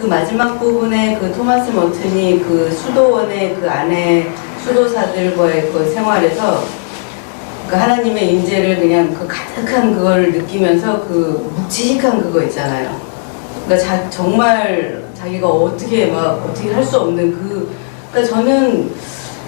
그 마지막 부분에 그 토마스 머튼이 그 수도원의 그 안에 수도사들과의 그 생활에서 그 하나님의 임재를 그냥 그 가득한 그걸 느끼면서 그 묵직한 그거 있잖아요. 그러니까 정말 자기가 어떻게 할 수 없는 그러니까 저는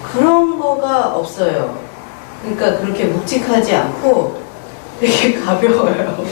그런 거가 없어요. 그러니까 그렇게 묵직하지 않고 되게 가벼워요.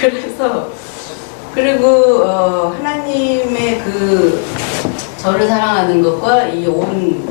그래서 그리고 하나님의 그 저를 사랑하는 것과 이 온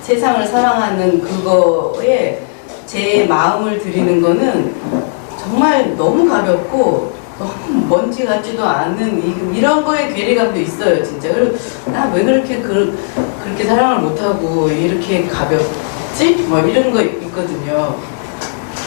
세상을 사랑하는 그거에 제 마음을 드리는 거는 정말 너무 가볍고 너무 먼지 같지도 않은 이런 거에 괴리감도 있어요, 진짜. 그리고 왜 그렇게 사랑을 못하고 이렇게 가볍지? 뭐 이런 거 있거든요.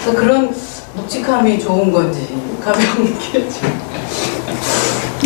그러니까 그런 묵직함이 좋은 건지 가벼운 게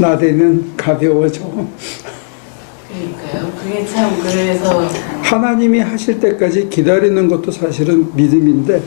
나 되면 가벼워져. 그러니까요. 그게 참 그래서 하나님이 하실 때까지 기다리는 것도 사실은 믿음인데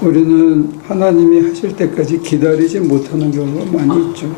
우리는 하나님이 하실 때까지 기다리지 못하는 경우가 많이 있죠.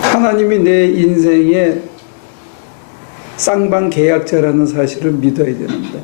하나님이 내 인생의 쌍방 계약자라는 사실을 믿어야 되는데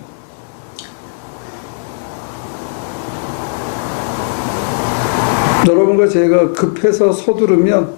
여러분과 제가 급해서 서두르면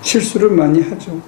실수를 많이 하죠.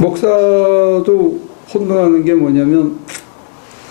목사도 혼동하는 게 뭐냐면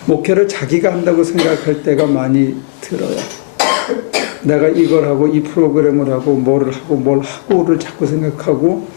목회를 자기가 한다고 생각할 때가 많이 들어요. 내가 이걸 하고 이 프로그램을 하고 뭘 하고를 자꾸 생각하고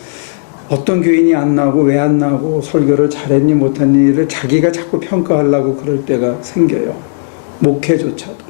어떤 교인이 안 나오고 왜 안 나오고 설교를 잘했니 못했니를 자기가 자꾸 평가하려고 그럴 때가 생겨요. 목회조차도.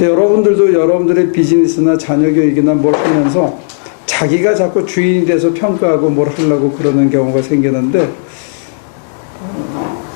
여러분들도 여러분들의 비즈니스나 자녀 교육이나 뭘 하면서 자기가 자꾸 주인이 돼서 평가하고 뭘 하려고 그러는 경우가 생기는데,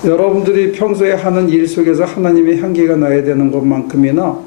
여러분들이 평소에 하는 일 속에서 하나님의 향기가 나야 되는 것만큼이나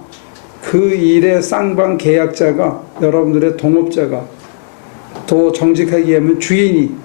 그 일의 쌍방 계약자가, 여러분들의 동업자가, 더 정직하게 얘기하면 주인이,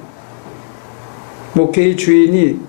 목회의 주인이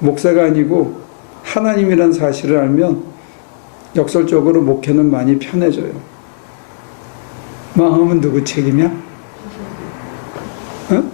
목사가 아니고 하나님이라는 사실을 알면 역설적으로 목회는 많이 편해져요. 망하면 누구 책임이야? 응?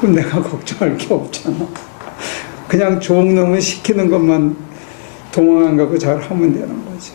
그럼 내가 걱정할 게 없잖아. 그냥 종놈은 시키는 것만 도망 안 가고 잘 하면 되는 거지.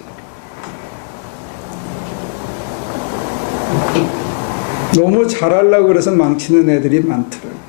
너무 잘하려고 그래서 망치는 애들이 많더라고.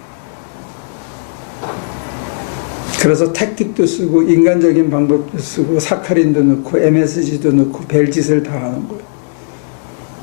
그래서 택틱도 쓰고 인간적인 방법도 쓰고 사카린도 넣고 MSG도 넣고 별짓을 다 하는 거예요.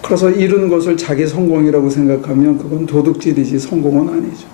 그래서 이룬 것을 자기 성공이라고 생각하면 그건 도둑질이지 성공은 아니죠.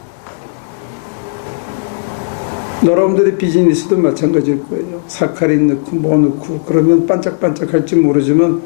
여러분들의 비즈니스도 마찬가지일 거예요. 사카린 넣고 뭐 넣고 그러면 반짝반짝할지 모르지만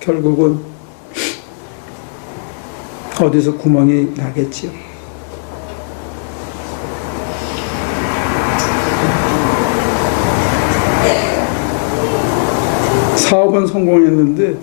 결국은 어디서 구멍이 나겠지요. 사업은 성공했는데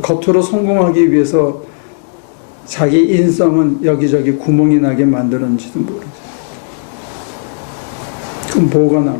겉으로 성공하기 위해서 자기 인성은 여기저기 구멍이 나게 만들었는지도 모르죠. 그럼 뭐가 남아?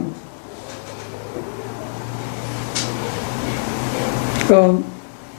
그러니까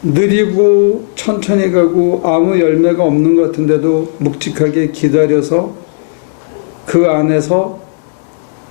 느리고 천천히 가고 아무 열매가 없는 것 같은데도 묵직하게 기다려서 그 안에서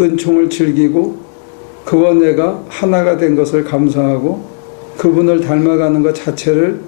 은총을 즐기고 그와 내가 하나가 된 것을 감사하고 그분을 닮아가는 것 자체를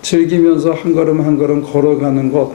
즐기면서 한 걸음 한 걸음 걸어가는 것,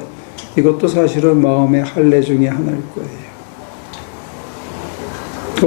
이것도 사실은 마음의 할례 중에 하나일 거예요.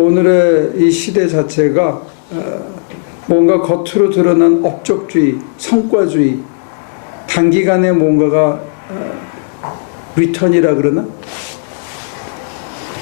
오늘의 이 시대 자체가 뭔가 겉으로 드러난 업적주의, 성과주의, 단기간에 뭔가가 리턴이라 그러나?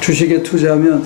주식에 투자하면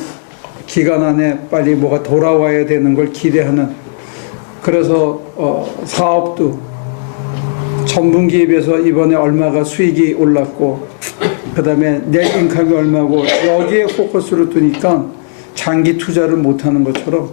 기간 안에 빨리 뭐가 돌아와야 되는 걸 기대하는, 그래서 사업도 전분기에 비해서 이번에 얼마가 수익이 올랐고 그 다음에 넷 인컴이 얼마고 여기에 포커스를 두니까 장기 투자를 못하는 것처럼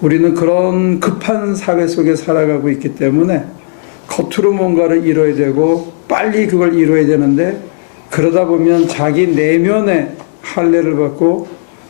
우리는 그런 급한 사회 속에 살아가고 있기 때문에 겉으로 뭔가를 이뤄야 되고 빨리 그걸 이뤄야 되는데, 그러다 보면 자기 내면에 할례를 받고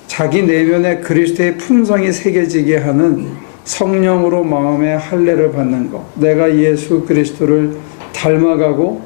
자기 내면에 그리스도의 품성이 새겨지게 하는 성령으로 마음의 할례를 받는 것, 내가 예수 그리스도를 닮아가고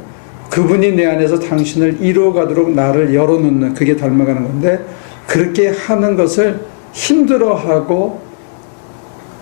그분이 내 안에서 당신을 이루어가도록 나를 열어놓는, 그게 닮아가는 건데, 그렇게 하는 것을 힘들어하고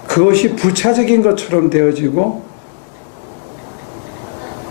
그것이 부차적인 것처럼 되어지고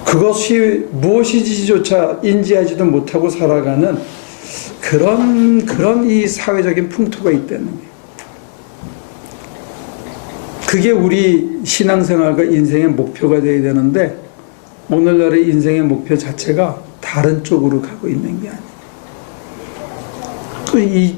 그것이 무엇인지조차 인지하지도 못하고 살아가는 그런 이 사회적인 풍토가 있다는 거예요. 그게 우리 신앙생활과 인생의 목표가 되어야 되는데 오늘날의 인생의 목표 자체가 다른 쪽으로 가고 있는 게 아니에요.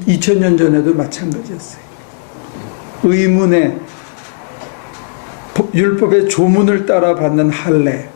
2000년 전에도 마찬가지였어요. 의문의 율법의 조문을 따라 받는 할례,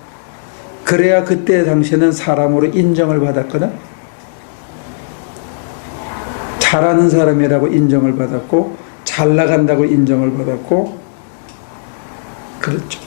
그래야 그때 당시에는 사람으로 인정을 받았거든. 잘하는 사람이라고 인정을 받았고 잘 나간다고 인정을 받았고 그렇죠.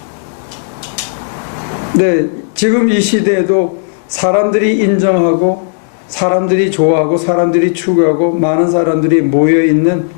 네, 지금 이 시대에도 사람들이 인정하고 사람들이 좋아하고 사람들이 추구하고 많은 사람들이 모여있는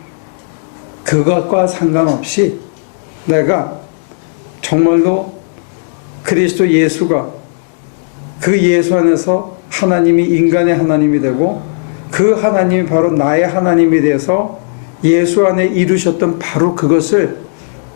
그것과 상관없이 내가 정말로 그리스도 예수가 그 예수 안에서 하나님이 인간의 하나님이 되고 그 하나님이 바로 나의 하나님이 돼서 예수 안에 이루셨던 바로 그것을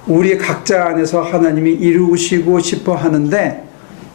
우리 각자 안에서 하나님이 이루시고 싶어 하는데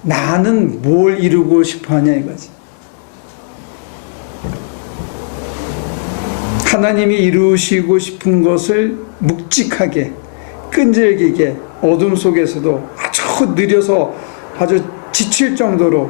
나는 뭘 이루고 싶어 하냐 이거지. 하나님이 이루시고 싶은 것을 묵직하게 끈질기게 어둠 속에서도 아주 느려서 아주 지칠 정도로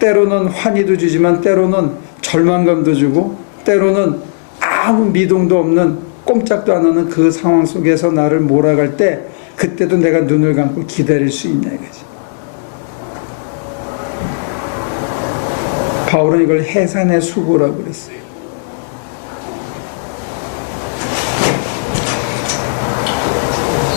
때로는 환희도 주지만 때로는 절망감도 주고 때로는 아무 미동도 없는 꼼짝도 안 하는 그 상황 속에서 나를 몰아갈 때 그때도 내가 눈을 감고 기다릴 수 있냐 이거지. 바울은 이걸 해산의 수고라고 그랬어요.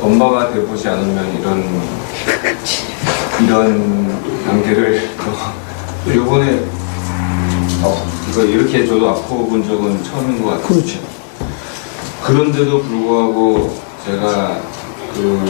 엄마가 되보지 않으면 이런 관계를 요번에 이거 이렇게 저도 아파본 적은 처음인 것 같아요. 그렇죠. 그런데도 불구하고 제가 그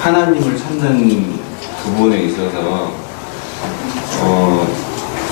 하나님을 찾는 부분에 있어서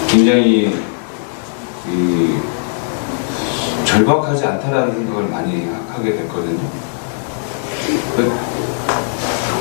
굉장히 절박하지 않다라는 생각을 많이 하게 됐거든요.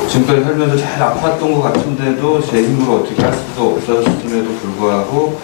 지금까지 살면서 잘 아팠던 것 같은데도 제 힘으로 어떻게 할 수도 없었음에도 불구하고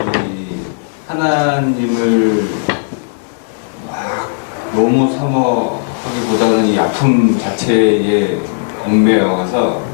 이 하나님을 막 너무 사모하기보다는 이 아픔 자체에 얽매여서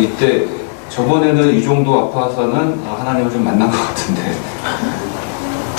이때 저번에는 이 정도 아파서는 하나님을 좀 만난 것 같은데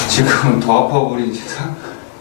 지금은 더 아파버리니까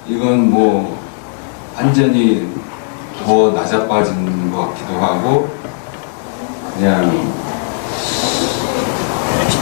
이건 뭐 완전히 더 낮아빠진 것 같기도 하고 그냥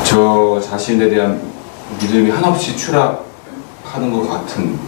저 자신에 대한 믿음이 한없이 추락하는 것 같은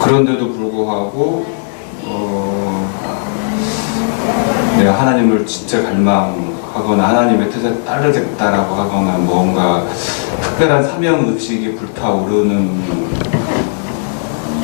그런데도 불구하고 내가 하나님을 진짜 갈망하거나 하나님의 뜻에 따르겠다라고 하거나 뭔가 특별한 사명의식이 불타오르는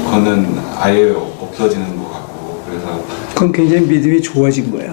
거는 아예 없어지는 것 같고 그래서 그건 굉장히 믿음이 좋아진 거야.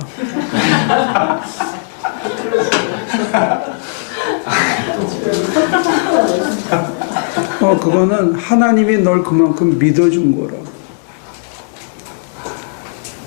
그거는 하나님이 널 그만큼 믿어준 거라고.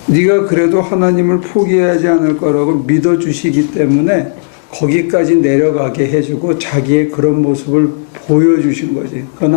네가 그래도 하나님을 포기하지 않을 거라고 믿어주시기 때문에 거기까지 내려가게 해주고 자기의 그런 모습을 보여주신 거지. 그건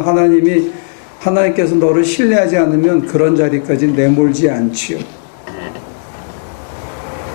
하나님께서 너를 신뢰하지 않으면 그런 자리까지 내몰지 않지요.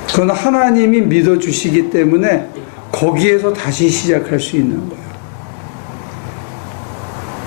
그건 하나님이 믿어주시기 때문에 거기에서 다시 시작할 수 있는 거예요.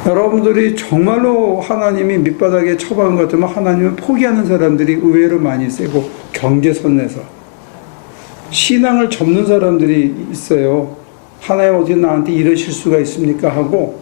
여러분들이 정말로 하나님이 밑바닥에 처박은 것 같으면 하나님을 포기하는 사람들이 의외로 많이 있고 경계선에서 신앙을 접는 사람들이 있어요. 하나님 어떻게 나한테 이러실 수가 있습니까 하고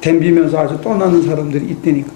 덤비면서 아주 떠나는 사람들이 있다니까.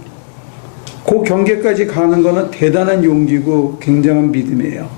그 경계까지 가는 거는 대단한 용기고 굉장한 믿음이에요.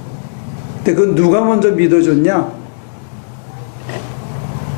근데 그건 누가 먼저 믿어줬냐?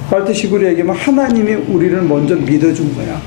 발트식으로 얘기하면 하나님이 우리를 먼저 믿어준 거야.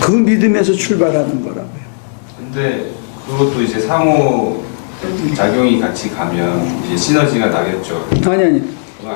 그 믿음에서 출발하는 거라고요. 근데 그것도 이제 상호 작용이 같이 가면 이제 시너지가 나겠죠. 아니.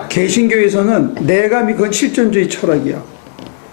개신교에서는 그건 실존주의 철학이야.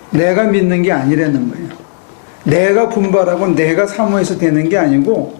내가 믿는 게 아니라는 거예요. 내가 분발하고 내가 사모해서 되는 게 아니고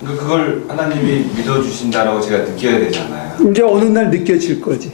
그걸 하나님이 믿어주신다라고 제가 느껴야 되잖아요. 이제 어느 날 느껴질 거지.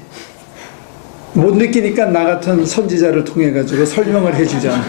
못 느끼니까 나 같은 선지자를 통해 가지고 설명을 해주잖아.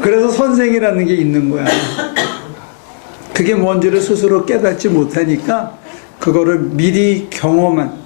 그래서 선생이라는 게 있는 거야. 그게 뭔지를 스스로 깨닫지 못하니까 그거를 미리 경험한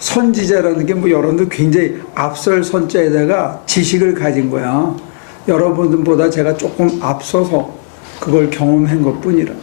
선지자라는 게 여러분들 굉장히 앞설 선자에다가 지식을 가진 거야. 여러분들보다 제가 조금 앞서서 그걸 경험한 것 뿐이라.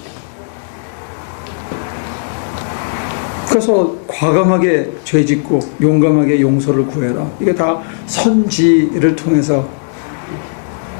그래서 과감하게 죄 짓고 용감하게 용서를 구해라. 이게 다 선지를 통해서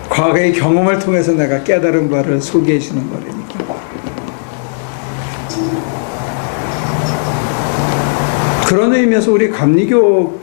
과거의 경험을 통해서 내가 깨달은 바를 소개해 주는 거라니까. 그런 의미에서 우리 감리교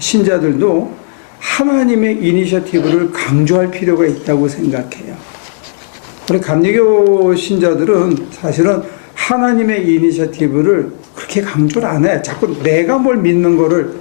신자들도 하나님의 이니셔티브를 강조할 필요가 있다고 생각해요. 우리 감리교 신자들은 사실은 하나님의 이니셔티브를 그렇게 강조를 안 해. 자꾸 내가 뭘 믿는 거를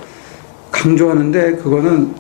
강조하는데 그거는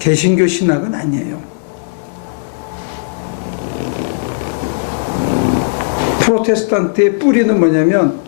개신교 신학은 아니에요. 프로테스탄트의 뿌리는 뭐냐면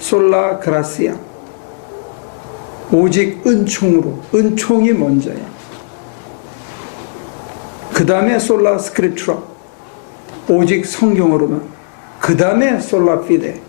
솔라 그라시아, 오직 은총으로, 은총이 먼저야. 그 다음에 솔라 스크립추라, 오직 성경으로만. 그 다음에 솔라 피데,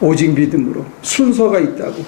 오직 믿음으로. 순서가 있다고.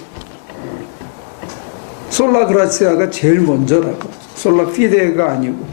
솔라 그라시아가 제일 먼저라고. 솔라 피데가 아니고.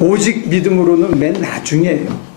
오직 믿음으로는 맨 나중이에요.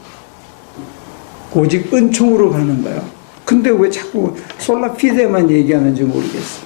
오직 은총으로 가는 거야. 근데 왜 자꾸 솔라피데만 얘기하는지 모르겠어.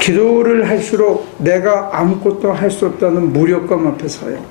기도를 할수록 내가 아무것도 할 수 없다는 무력감 앞에 서요.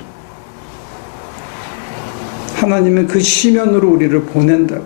하나님은 그 시면으로 우리를 보낸다고.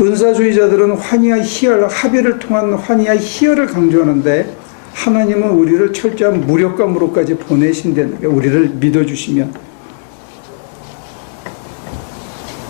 은사주의자들은 환희와 희열, 합의를 통한 환희와 희열을 강조하는데 하나님은 우리를 철저한 무력감으로까지 보내신다는 게 우리를 믿어주시면.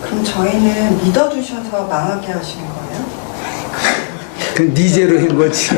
그럼 저희는 믿어주셔서 망하게 하시는 거예요? 그 니제로 한 거지.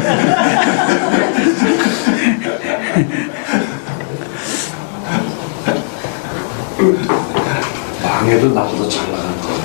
망해도 나보다 잘 나갈 거야.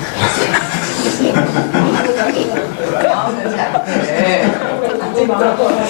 마음은 잘돼. 아직 말할 거야.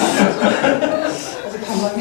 아직 가만히.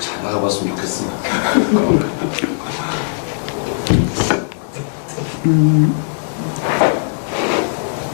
잘 나가봤으면 좋겠어.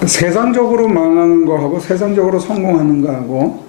세상적으로 망하는 거하고 세상적으로 성공하는 거하고,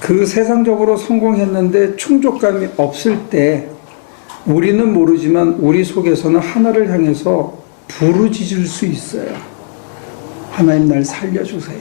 그 세상적으로 성공했는데 충족감이 없을 때 우리는 모르지만 우리 속에서는 하나를 향해서 부르짖을 수 있어요. 하나님 날 살려주세요.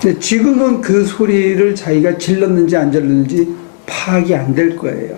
근데 지금은 그 소리를 자기가 질렀는지 안 질렀는지 파악이 안 될 거예요.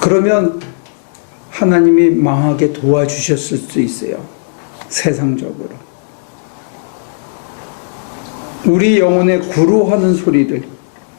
그러면 하나님이 망하게 도와주셨을 수 있어요. 세상적으로. 우리 영혼에 구루하는 소리들.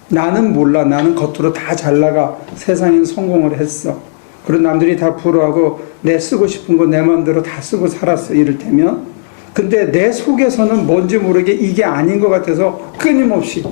나는 몰라. 나는 겉으로 다 잘 나가. 세상엔 성공을 했어. 그리고 남들이 다 부러워하고 내 쓰고 싶은 거 내 마음대로 다 쓰고 살았어. 이를테면. 근데 내 속에서는 뭔지 모르게 이게 아닌 것 같아서 끊임없이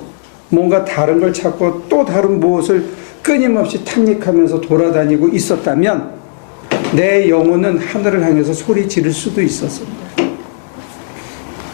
뭔가 다른 걸 찾고 또 다른 무엇을 끊임없이 탐닉하면서 돌아다니고 있었다면 내 영혼은 하늘을 향해서 소리 지를 수도 있었습니다.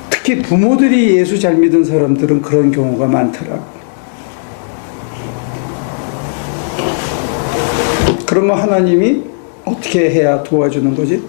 특히 부모들이 예수 잘 믿은 사람들은 그런 경우가 많더라고요. 그러면 하나님이 어떻게 해야 도와주는 거지?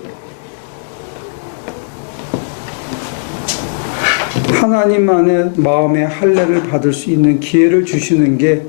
하나님 안에 마음의 할례를 받을 수 있는 기회를 주시는 게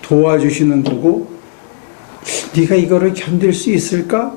도와주시는 거고, 네가 이거를 견딜 수 있을까?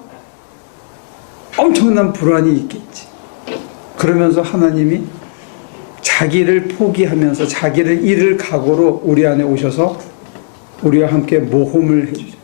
엄청난 불안이 있겠지. 그러면서 하나님이 자기를 포기하면서 자기를 잃을 각오로 우리 안에 오셔서 우리와 함께 모험을 해주죠.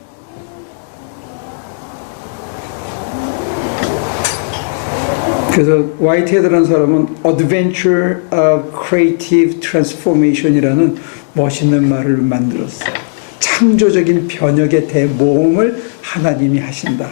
그래서 화이트헤드라는 사람은 Adventure of Creative Transformation이라는 멋있는 말을 만들었어요. 창조적인 변혁의 대모험을 하나님이 하신다.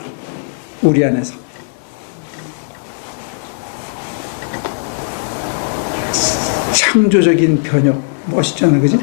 우리 안에서. 창조적인 변혁. 멋있잖아, 그지?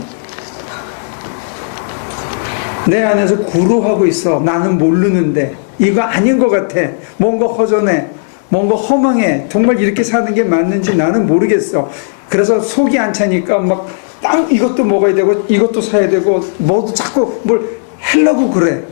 내 안에서 구루하고 있어. 나는 모르는데 이거 아닌 것 같아. 뭔가 허전해. 뭔가 허망해. 정말 이렇게 사는 게 맞는지 나는 모르겠어. 그래서 속이 안 차니까 막 이것도 먹어야 되고 이것도 사야 되고 뭐도 자꾸 뭘 하려고 그래.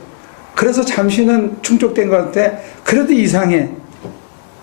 그래서 잠시는 충족된 것 같아. 그래도 이상해.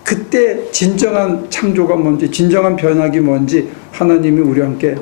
그때 진정한 창조가 뭔지, 진정한 변화가 뭔지 하나님이 우리와 함께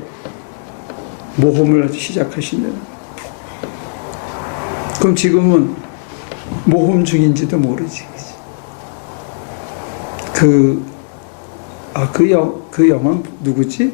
모험을 시작하신다. 그럼 지금은 모험 중인지도 모르지. 그 영화 누구지?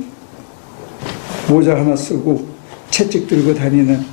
모자 하나 쓰고 채찍 들고 다니는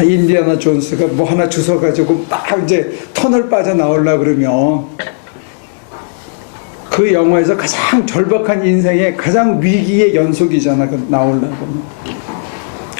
인디아나 존스가 뭐 하나 주워가지고 막 이제 터널 빠져나오려고 그러면 그 영화에서 가장 절박한 인생의 가장 위기의 연속이잖아. 나오려고.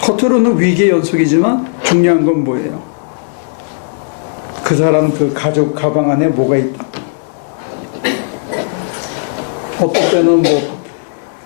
겉으로는 위기의 연속이지만 중요한 건 뭐예요? 그 사람 그 가족 가방 안에 뭐가 있다. 어떤 때는 뭐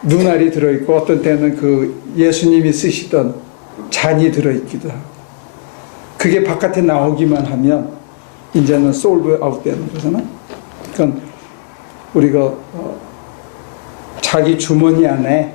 눈알이 들어있고 어떤 때는 그 예수님이 쓰시던 잔이 들어있기도 하고, 그게 바깥에 나오기만 하면 이제는 솔브 아웃 되는 거잖아. 그러니까 우리가 자기 주머니 안에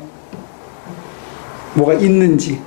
뭐가 있는지,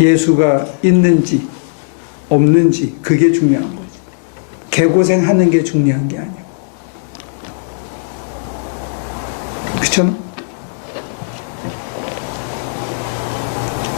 예수가 있는지 없는지, 그게 중요한 거지. 개고생하는 게 중요한 게 아니야. 그렇잖아.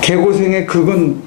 개고생의 극은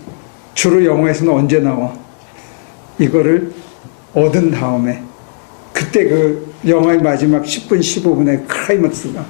주로 영화에서는 언제 나와? 이거를 얻은 다음에 그때 그 영화의 마지막 10분 15분의 클라이막스가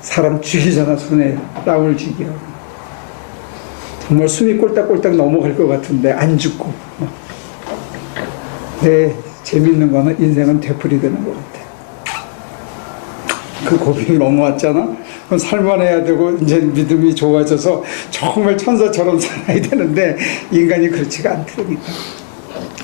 사람 죽이잖아. 손에 땀을 쥐게 하고 정말 숨이 꼴딱꼴딱 넘어갈 것 같은데 안 죽고. 네, 재밌는 거는 인생은 되풀이 되는 것 같아. 그 고비를 넘어왔잖아. 그럼 살만해야 되고 이제 믿음이 좋아져서 정말 천사처럼 살아야 되는데 인간이 그렇지가 않더라니까.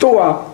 또 와.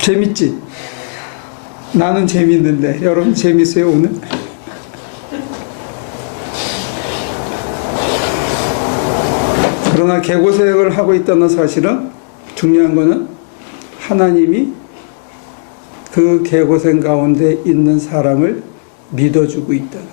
재밌지? 나는 재밌는데 여러분 재밌어요 오늘? 그러나 개고생을 하고 있다는 사실은 중요한 거는 하나님이 그 개고생 가운데 있는 사람을 믿어주고 있다는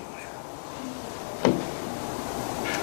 거예요.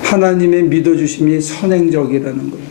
하나님의 믿어주심이 선행적이라는 거예요.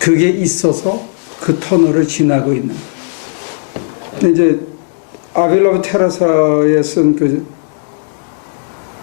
그게 있어서 그 터널을 지나고 있는 거예요. 근데 이제 아빌 오브 테라사에 쓴 그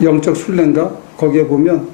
영적 순례인가 거기에 보면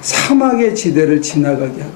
사막의 지대를 지나가게 하는 거예요.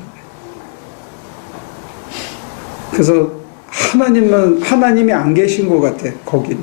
그래서 하나님이 안 계신 것 같아 거기는.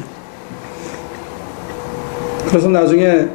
그래서 나중에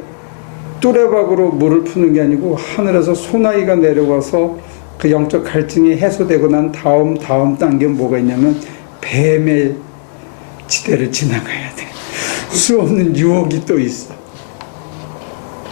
뚜레박으로 물을 푸는 게 아니고 하늘에서 소나기가 내려와서 그 영적 갈증이 해소되고 난 다음 단계 뭐가 있냐면 뱀의 지대를 지나가야 돼. 수 없는 유혹이 또 있어.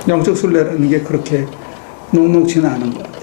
영적 순례라는 게 그렇게 녹록지는 않은 것 같아요.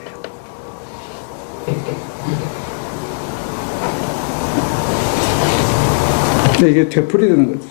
근데 이게 되풀이 되는 거지.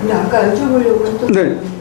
근데 아까 여쭤보려고 했던 네. 건데요.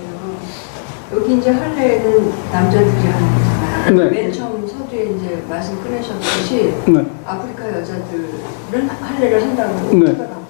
여기 이제 할례는 남자들이 하는 거잖아요. 네. 맨 처음 서두에 이제 말씀 꺼내셨듯이 네. 아프리카 여자들은 할례를 한다고 네. 하더라고요.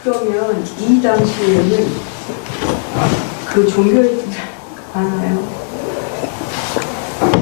그러면 이 당시에는 그 종교에 많아요.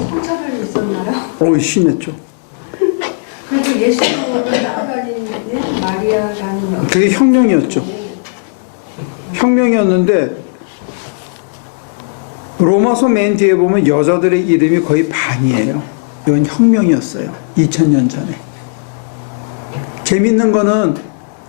성차별이 있었나요? 심했죠. 그래도 예수님을 따라다니는 마리아라는 그게 혁명이었죠. 혁명이었는데 로마서 맨 뒤에 보면 여자들의 이름이 거의 반이에요. 이건 혁명이었어요. 2000년 전에. 재밌는 거는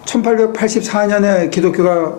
1884년에 기독교가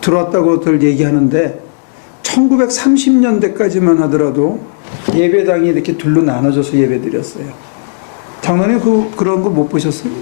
들어왔다고들 얘기하는데 1930년대까지만 하더라도 예배당이 이렇게 둘로 나눠져서 예배드렸어요. 장로님 그런 거 못 보셨어요?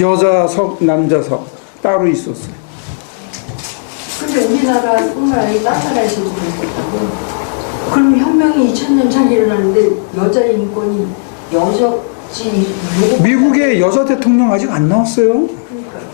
여자석, 남자석 따로 있었어요. 근데 우리나라뿐만 아니라 다른 나라에서도 그랬었다고. 그럼 혁명이 2000년 전에 일어났는데 여자 인권이 여적지 미국에 여자 대통령 아직 안 나왔어요. 그러니까요.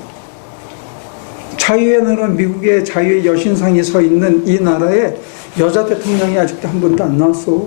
자유의 나라 미국에 자유의 여신상이 서 있는 이 나라에 여자 대통령이 아직도 한 번도 안 나왔어.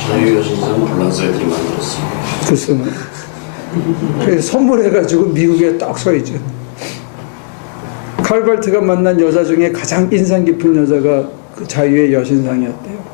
자유 여신상은 불란서 애들이 만들었어요. 글쎄 그래서 선물해가지고 미국에 딱 서 있죠. 칼발트가 만난 여자 중에 가장 인상 깊은 여자가 그 자유의 여신상이었대요.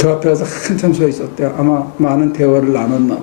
그 앞에 가서 한참 서 있었대요. 아마 많은 대화를 나눴나 봐.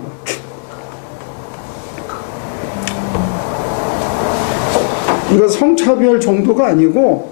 이거 성차별 정도가 아니고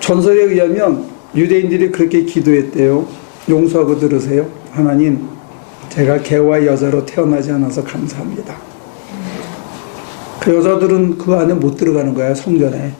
전설에 의하면 유대인들이 그렇게 기도했대요. 용서하고 들으세요. 하나님, 제가 개와 여자로 태어나지 않아서 감사합니다. 그 여자들은 그 안에 못 들어가는 거야, 성전에.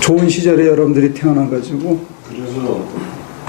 좋은 시절에 여러분들이 태어나가지고. 그래서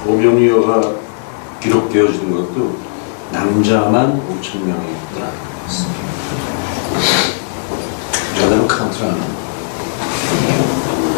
오병이어가 기록되어지는 것도 남자만 5,000명이 있더라. 여자는 카운트를 안 합니다.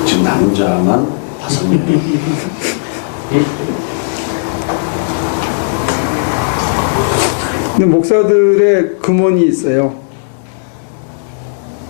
지금 남자만 5명. 근데 목사들의 금원이 있어요.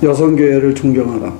여성교회를 존경하라.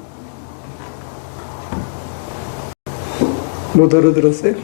못 알아들었어요?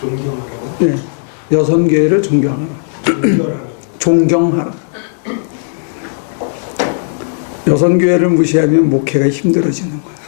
존경하라고? 네. 여성교회를 존경하라. 존경하라. 여성교회를 무시하면 목회가 힘들어지는 거야.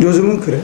요즘은 그래.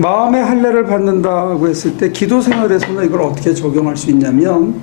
마음의 할례를 받는다고 했을 때 기도 생활에서는 이걸 어떻게 적용할 수 있냐면,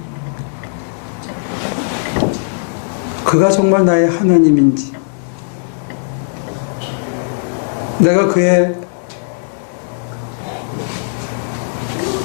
그가 정말 나의 하나님인지, 내가 그의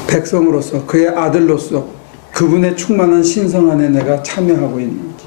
백성으로서, 그의 아들로서 그분의 충만한 신성 안에 내가 참여하고 있는지,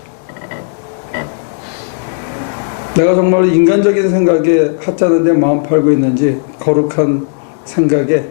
내가 정말 인간적인 생각에 하찮은데 마음 팔고 있는지, 거룩한 생각에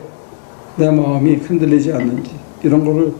내 마음이 흔들리지 않는지, 이런 거를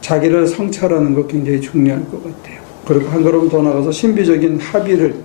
자기를 성찰하는 것 굉장히 중요할 것 같아요. 그리고 한 걸음 더 나가서 신비적인 합의를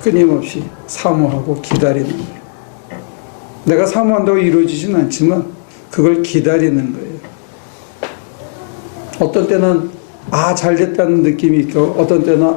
끊임없이 사모하고 기다리는 거예요. 내가 사모한다고 이루어지진 않지만 그걸 기다리는 거예요. 어떤 때는 잘됐다는 느낌이 있고, 어떤 때는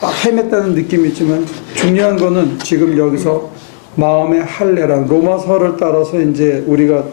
헤맸다는 느낌이 있지만, 중요한 거는 지금 여기서 마음의 할례란 로마서를 따라서 이제 우리가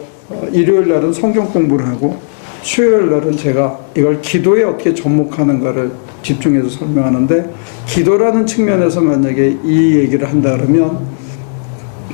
일요일 날은 성경 공부를 하고, 수요일 날은 제가 이걸 기도에 어떻게 접목하는가를 집중해서 설명하는데, 기도라는 측면에서 만약에 이 얘기를 한다 그러면,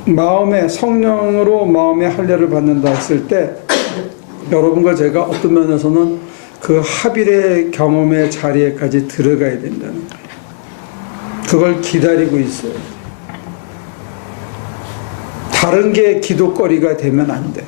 마음의 성령으로 마음의 할례를 받는다 했을 때 여러분과 제가 어떤 면에서는 그 합일의 경험의 자리에까지 들어가야 된다는 거예요. 그걸 기다리고 있어요. 다른 게 기도거리가 되면 안 돼.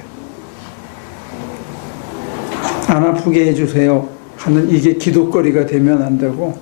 안 아프게 해주세요 하는 이게 기도거리가 되면 안 되고,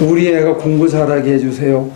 우리 애가 공부 잘하게 해주세요,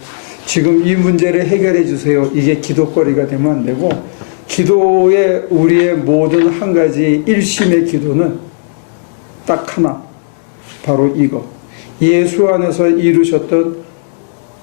지금 이 문제를 해결해 주세요, 이게 기도거리가 되면 안 되고, 기도의 우리의 모든 한 가지 일심의 기도는 딱 하나, 바로 이거. 예수 안에서 이루셨던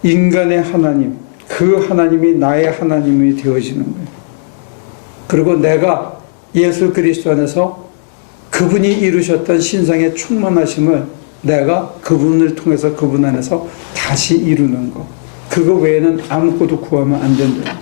인간의 하나님, 그 하나님이 나의 하나님이 되어지는 거예요. 그리고 내가 예수 그리스도 안에서 그분이 이루셨던 신성의 충만하심을 내가 그분을 통해서 그분 안에서 다시 이루는 거. 그거 외에는 아무것도 구하면 안 된다.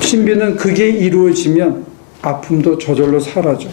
신비는 그게 이루어지면 아픔도 저절로 사라져.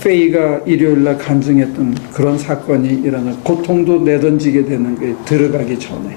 페이가 일요일날 간증했던 그런 사건이 일어나, 고통도 내던지게 되는 거예요. 들어가기 전에.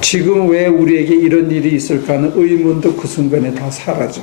지금 왜 우리에게 이런 일이 있을까 하는 의문도 그 순간에 다 사라져.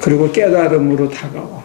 그리고 깨달음으로 다가와.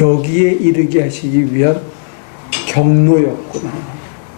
여기에 이르게 하시기 위한 경로였구나.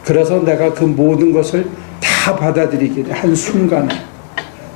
그래서 내가 그 모든 것을 다 받아들이게 돼. 한순간에.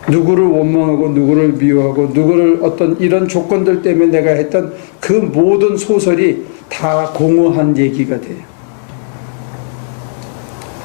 누구를 원망하고 누구를 미워하고 누구를 어떤 이런 조건들 때문에 내가 했던 그 모든 소설이 다 공허한 얘기가 돼요.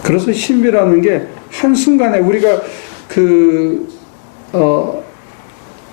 그래서 신비라는 게 한순간에 우리가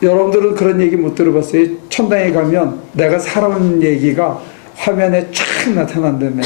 여러분들은 그런 얘기 못 들어봤어요? 천당에 가면 내가 살아온 얘기가 화면에 쫙 나타난다며.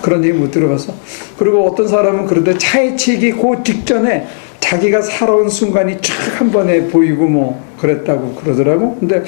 그런 얘기 못 들어봤어? 그리고 어떤 사람은 그런데 차에 치기 그 직전에 자기가 살아온 순간이 쫙 한 번에 보이고 뭐 그랬다고 그러더라고. 근데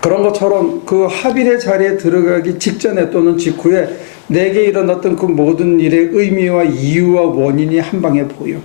그런 것처럼 그 합일의 자리에 들어가기 직전에 또는 직후에 내게 일어났던 그 모든 일의 의미와 이유와 원인이 한 방에 보여.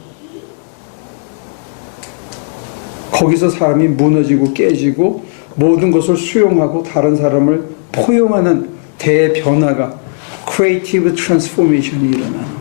거기서 사람이 무너지고 깨지고 모든 것을 수용하고 다른 사람을 포용하는 대변화가, 크리에이티브 트랜스포메이션이 일어나는 거예요.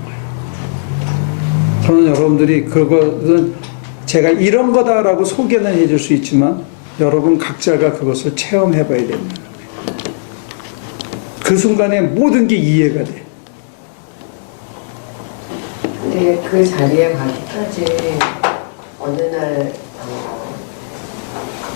저는 여러분들이 그것은 제가 이런 거다라고 소개는 해줄 수 있지만 여러분 각자가 그것을 체험해 봐야 된다는 거예요. 그 순간에 모든 게 이해가 돼. 근데 그 자리에 가기까지 어느 날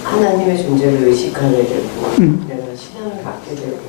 하나님의 존재를 의식하게 되고 내가 신앙을 갖게 되고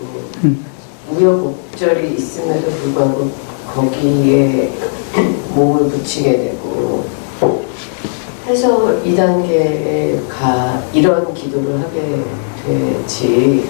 우여곡절이 있음에도 불구하고 거기에 몸을 붙이게 되고 해서 2단계에 이런 기도를 하게 되지.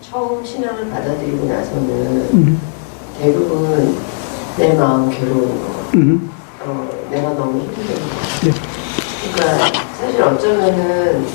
처음 신앙을 받아들이고 나서는 대부분 내 마음 괴로운 거, 내가 너무 힘든 거. 그러니까 사실 어쩌면은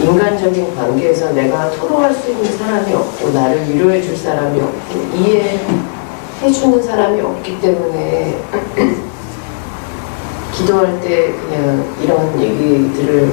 인간적인 관계에서 내가 토로할 수 있는 사람이 없고 나를 위로해 줄 사람이 없고 이해해 주는 사람이 없기 때문에 기도할 때 그냥 이런 얘기들을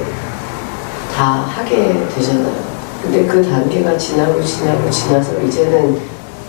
다 하게 되잖아요. 근데 그 단계가 지나서 이제는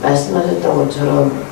말씀하셨던 것처럼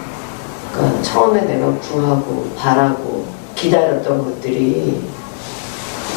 그러니까 처음에 내가 구하고 바라고 기다렸던 것들이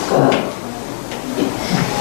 그러니까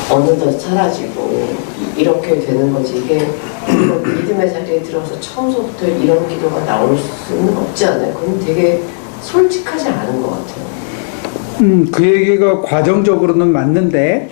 어느덧 사라지고 이렇게 되는 거지. 이게 믿음의 자리에 들어서 처음부터 이런 기도가 나올 수는 없지 않아요. 그건 되게 솔직하지 않은 것 같아요. 그 얘기가 과정적으로는 맞는데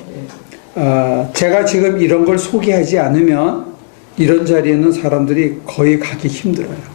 제가 지금 이런 걸 소개하지 않으면 이런 자리에는 사람들이 거의 가기 힘들어요.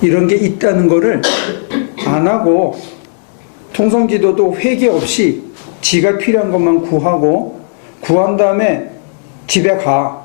이런 게 있다는 거를 안 하고 통성기도도 회개 없이 지가 필요한 것만 구하고 구한 다음에 집에 가.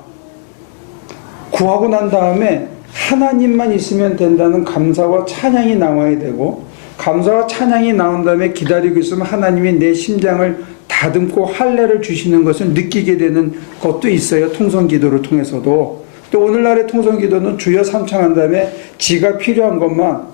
구하고 난 다음에 하나님만 있으면 된다는 감사와 찬양이 나와야 되고 감사와 찬양이 나온 다음에 기다리고 있으면 하나님이 내 심장을 다듬고 할례를 주시는 것을 느끼게 되는 것도 있어요. 통성기도를 통해서도. 또 오늘날의 통성기도는 주여 삼창한 다음에 지가 필요한 것만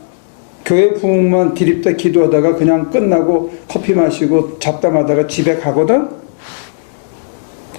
교회 부흥만 드립다 기도하다가 그냥 끝나고 커피 마시고 잡담하다가 집에 가거든?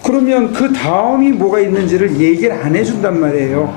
그러면 그 다음이 뭐가 있는지를 얘기를 안 해준단 말이에요.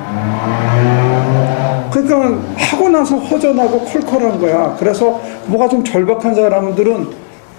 그러니까 하고 나서 허전하고 컬컬한 거야. 그래서 뭐가 좀 절박한 사람들은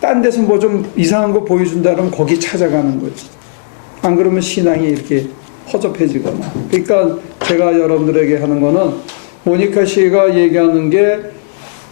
딴 데서 뭐 좀 이상한 거 보여준다면 거기 찾아가는 거지. 안 그러면 신앙이 이렇게 허접해지거나. 그러니까 제가 여러분들에게 하는 거는 모니카 씨가 얘기하는 게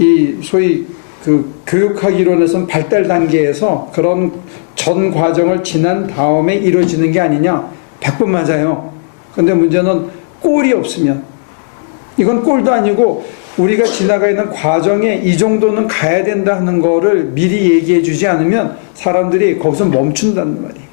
이 소위 그 교육학 이론에서는 발달 단계에서 그런 전 과정을 지난 다음에 이루어지는 게 아니냐. 100번 맞아요. 근데 문제는 꼴이 없으면 이건 꼴도 아니고 우리가 지나가 있는 과정에 이 정도는 가야 된다 하는 거를 미리 얘기해 주지 않으면 사람들이 거기서 멈춘다는 말이에요.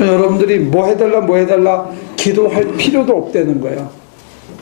여러분들이 뭐 해달라 기도할 필요도 없다는 거예요.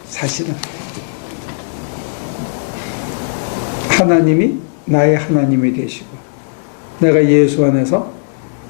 사실은 하나님이 나의 하나님이 되시고 내가 예수 안에서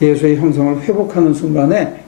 예수의 형성을 회복하는 순간에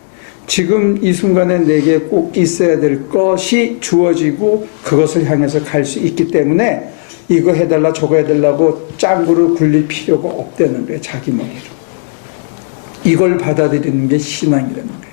지금 이 순간에 내게 꼭 있어야 될 것이 주어지고 그것을 향해서 갈 수 있기 때문에 이거 해달라 저거 해달라고 짱구를 굴릴 필요가 없다는 거예요. 자기 머리로. 이걸 받아들이는 게 신앙이라는 거예요.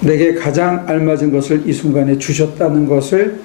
내게 가장 알맞은 것을 이 순간에 주셨다는 것을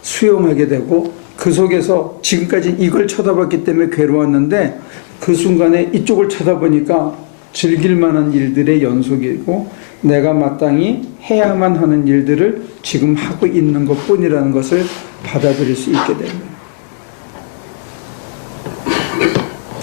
수용하게 되고 그 속에서 지금까지 이걸 쳐다봤기 때문에 괴로웠는데 그 순간에 이쪽을 쳐다보니까 즐길 만한 일들의 연속이고 내가 마땅히 해야만 하는 일들을 지금 하고 있는 것뿐이라는 것을 받아들일 수 있게 됩니다.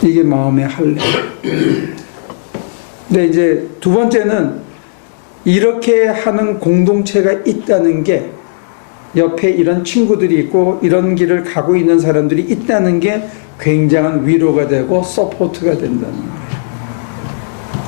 이게 마음의 할례. 근데 이제 두 번째는 이렇게 하는 공동체가 있다는 게 옆에 이런 친구들이 있고 이런 길을 가고 있는 사람들이 있다는 게 굉장한 위로가 되고 서포트가 된다는 거예요.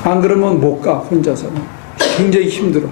안 그러면 못 가, 혼자서는. 굉장히 힘들어.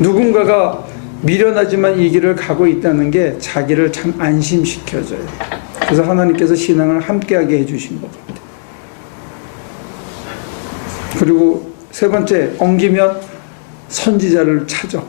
누군가가 미련하지만 이 길을 가고 있다는 게 자기를 참 안심시켜줘요. 그래서 하나님께서 신앙을 함께하게 해주신 것 같아요. 그리고 세 번째, 엉기면 선지자를 찾아.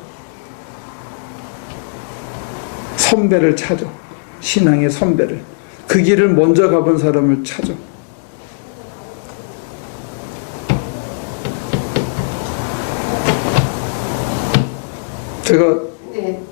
선배를 찾아. 신앙의 선배를. 그 길을 먼저 가본 사람을 찾아. 제가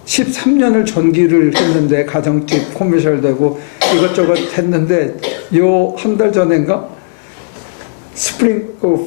13년을 전기를 했는데 가정집 코메셜 되고 이것저것 했는데 요 한 달 전인가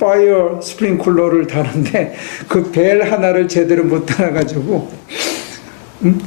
파이어 스프링쿨러를 다는데 그 벨 하나를 제대로 못 달아가지고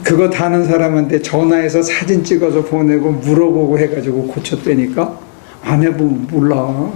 그거 다는 사람한테 전화해서 사진 찍어서 보내고 물어보고 해가지고 고쳤다니까 안 해보면 몰라.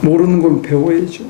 모르는 건 배워야죠.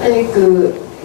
아니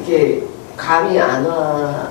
이게 감이 안 와는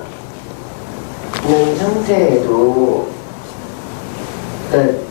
상태에도 그러니까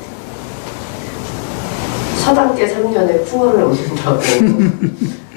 서당계 3년에 풍어를 얻는다고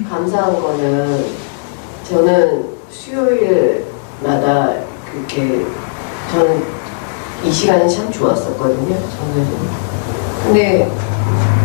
감사한 거는 저는 수요일마다 그렇게 저는 이 시간이 참 좋았었거든요. 저는. 근데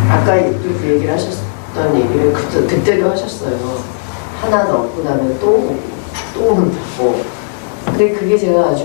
아까 또 그 얘기를 하셨던 얘기를 그때도 하셨어요. 하나 넣고 나면 또 온다고. 근데 그게 제가 아주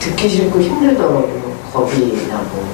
듣기 싫고 힘들더라고요. 겁이 나고.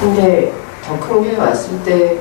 근데 더 큰 게 왔을 때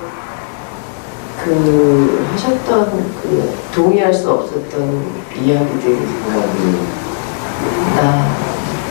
그 하셨던 그 동의할 수 없었던 이야기들이 생각이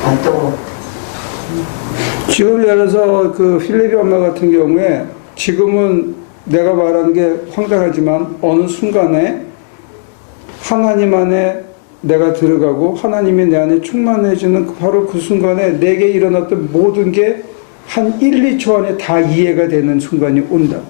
났던 것 같아요. 지금 예를 들어서 그 필립이 엄마 같은 경우에 지금은 내가 말하는 게 황당하지만 어느 순간에 하나님 안에 내가 들어가고 하나님이 내 안에 충만해지는 바로 그 순간에 내게 일어났던 모든 게 한 1, 2초 안에 다 이해가 되는 순간이 온다고.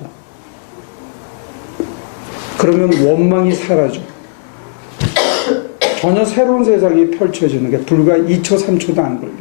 그러면 원망이 사라져. 전혀 새로운 세상이 펼쳐지는 게 불과 2초, 3초도 안 걸려.